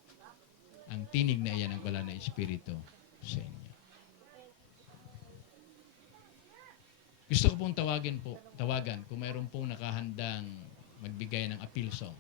ang tinig na iyan ng banal na Espiritu sa inyo. Gusto ko pong tawagan kung mayroon pong nakahandang magbigay ng appeal song.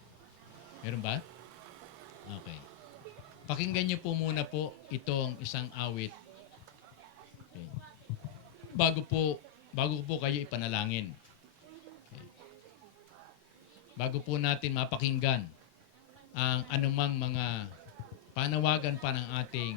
Meron ba? Okay. Pakinggan niyo po muna po itong isang awit. Okay. Bago ko po kayo ipanalangin. Okay. Bago po natin mapakinggan ang anumang mga panawagan pa ng ating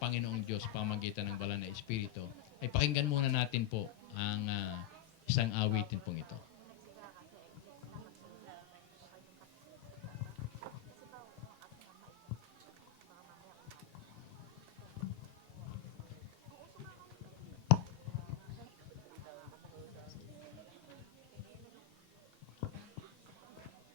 Panginoong Diyos pamagitan ng banal na Espiritu, ay pakinggan muna natin po ang isang awitin pong ito.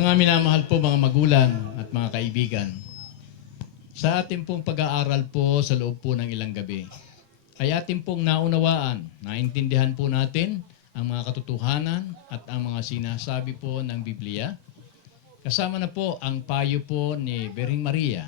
Mga minamahal po mga magulang at mga kaibigan, sa ating pong pag-aaral po sa loob po ng ilang gabi, ay ating pong naunawaan, naintindihan po natin ang mga katotohanan at ang mga sinasabi po ng Biblia. Kasama na po ang payo po ni Birheng Maria,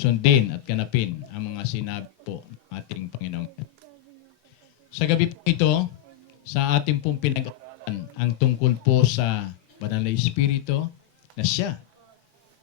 sundin at ganapin ang mga sinabi po ng ating Panginoon. Sa gabi po ito, sa ating pong pinag-aralan ang tungkol po sa Banal na Espiritu na siya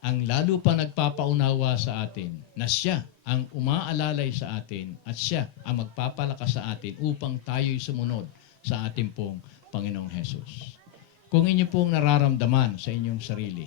ang lalo pa nagpapaunawa sa atin, na siya ang umaalalay sa atin at siya ang magpapalakas sa atin upang tayo'y sumunod sa ating pong Panginoong Hesus. Kung inyo pong nararamdaman sa inyong sarili,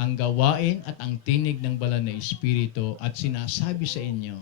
ang gawain at ang tinig ng Banal na Espiritu at sinasabi sa inyo,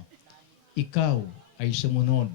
ikaw ay sumunod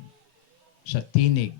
sa tinig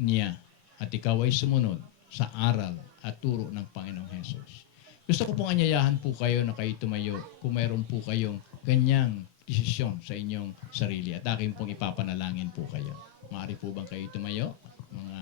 niya at ikaw ay sumunod sa aral at turo ng Panginoong Hesus. Gusto ko pong anyayahan po kayo na kayo tumayo kung mayroon po kayong ganyang desisyon sa inyong sarili at akin pong ipapanalangin po kayo. Maaari po bang kayo tumayo? Mga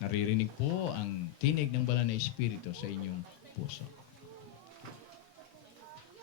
naririnig po ang tinig ng Banal na Espiritu sa inyong puso.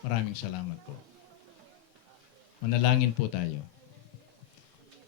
Maraming salamat po. Manalangin po tayo.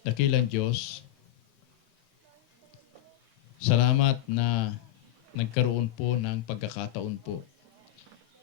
Dakilang Diyos, salamat na nagkaroon po ng pagkakataon po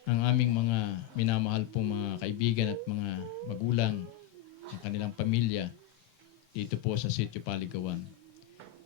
ang aming mga minamahal po mga kaibigan at mga magulang, ang kanilang pamilya dito po sa Sitio Paligawan.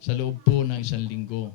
Sa loob po ng isang linggo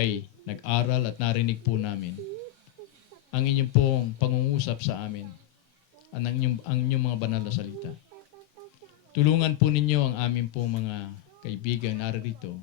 ay nag-aral at narinig po namin ang inyong pong pangungusap sa amin, ang inyong mga banal na salita. Tulungan po ninyo ang aming pong mga kaibigan narito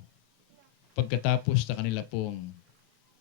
pagkatapos sa kanila pong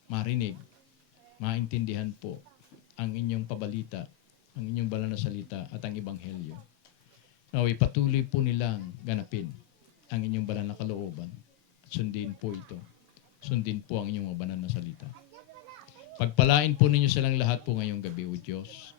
marinig, maintindihan po ang inyong pabalita, ang inyong banal na salita at ang Ebanghelyo. Naway patuloy po nilang ganapin ang inyong banal na kalooban at sundin po ito. Sundin po ang inyong mga banal na salita. Pagpalain po ninyo silang lahat po ngayong gabi, O Diyos.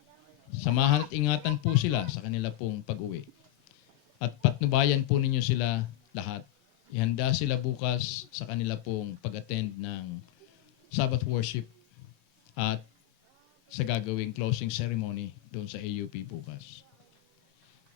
Samahan at ingatan po sila sa kanila pong pag-uwi. At patnubayan po ninyo sila lahat. Ihanda sila bukas sa kanila pong pag-attend ng Sabbath worship at sa gagawing closing ceremony doon sa AUP bukas.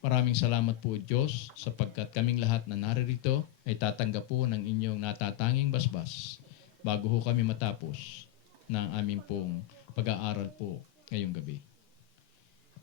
Maraming salamat po Diyos sapagkat kaming lahat na naririto ay tatanggap po ng inyong natatanging basbas bago ho kami matapos ng aming pong pag-aaral po ngayong gabi.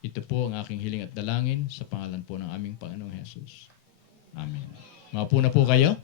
Ito po ang aking hiling at dalangin sa pangalan po ng aming Panginoong Hesus. Amen. Maupo na po kayo.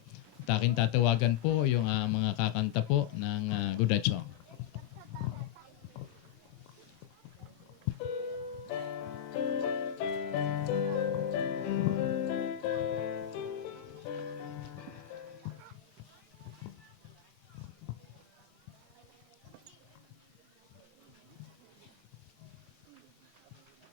At aking tatawagan po yung mga kakanta po ng Good Night Song.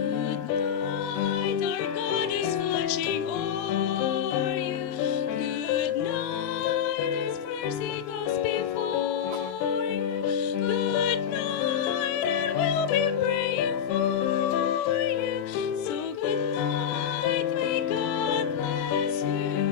Good night, our God is watching o'er you. Good night, His mercy goes before you. Good night, and we'll be praying for you. So good night, may God bless you.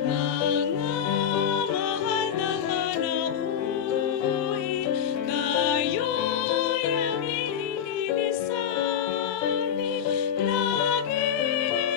Mga mahal na panauhin, kayo'y aming inisalin. Lagi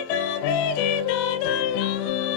naming idanalangin,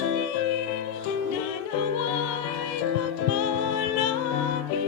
na nawa'y pagpalagi.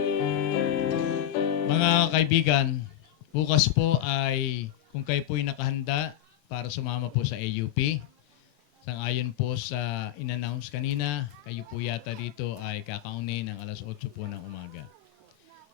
Mga kaibigan, bukas po ay kung kayo po'y nakahanda para sumama po sa AUP, sangayon po sa in-announce kanina, kayo po yata rito ay kakauni ng alas 8 po ng umaga.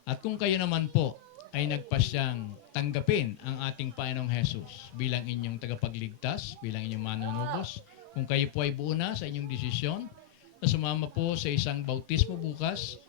At kung kayo naman po ay nagpasyang tanggapin ang ating Panginoong Hesus bilang inyong tagapagligtas, bilang inyong manunubos, kung kayo po ay buo na sa inyong desisyon na sumama po sa isang bautismo bukas,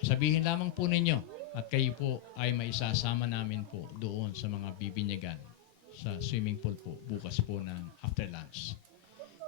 sabihin lamang po ninyo at kayo po ay maisasama namin po doon sa mga bibinyagan sa swimming pool po bukas po ng after lunch.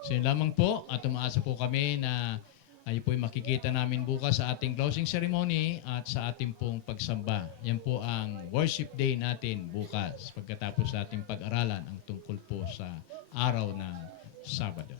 So yun lamang po at umaasa po kami na ay po makikita namin bukas sa ating closing ceremony at sa ating pong pagsamba. Yan po ang worship day natin bukas pagkatapos sa ating pag-aralan ang tungkol po sa araw ng Sabado.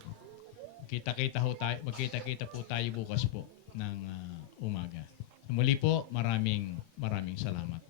Magkita-kita po tayo bukas po ng umaga. Muli po, maraming salamat.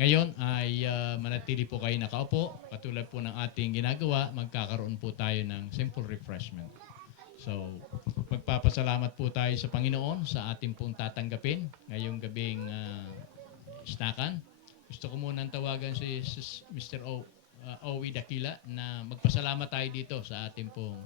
Ngayon ay manatili po kayo nakaupo. Katulad po ng ating ginagawa, magkakaroon po tayo ng simple refreshment. So, magpapasalamat po tayo sa Panginoon sa ating pong tatanggapin ngayong gabing snakan. Gusto ko munang tawagan si Mr. Owie Dakila na magpasalamat tayo dito sa ating pong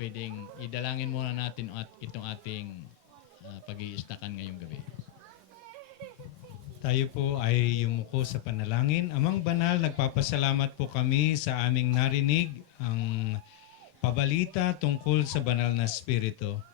pwedeng idalangin muna natin at itong ating pag-i-snakan ngayong gabi. Tayo po ay yumuko sa panalangin. Amang banal, nagpapasalamat po kami sa aming narinig ang pabalita tungkol sa banal na spirito.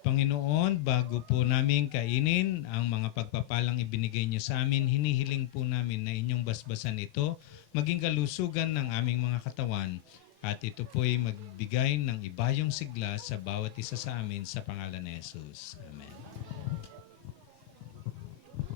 Panginoon, bago po namin kainin ang mga pagpapalang ibinigay niyo sa amin, hinihiling po namin na inyong basbasan ito, maging kalusugan ng aming mga katawan, at ito po'y magbigay ng ibayong sigla sa bawat isa sa amin sa pangalan ni Jesus. Amen.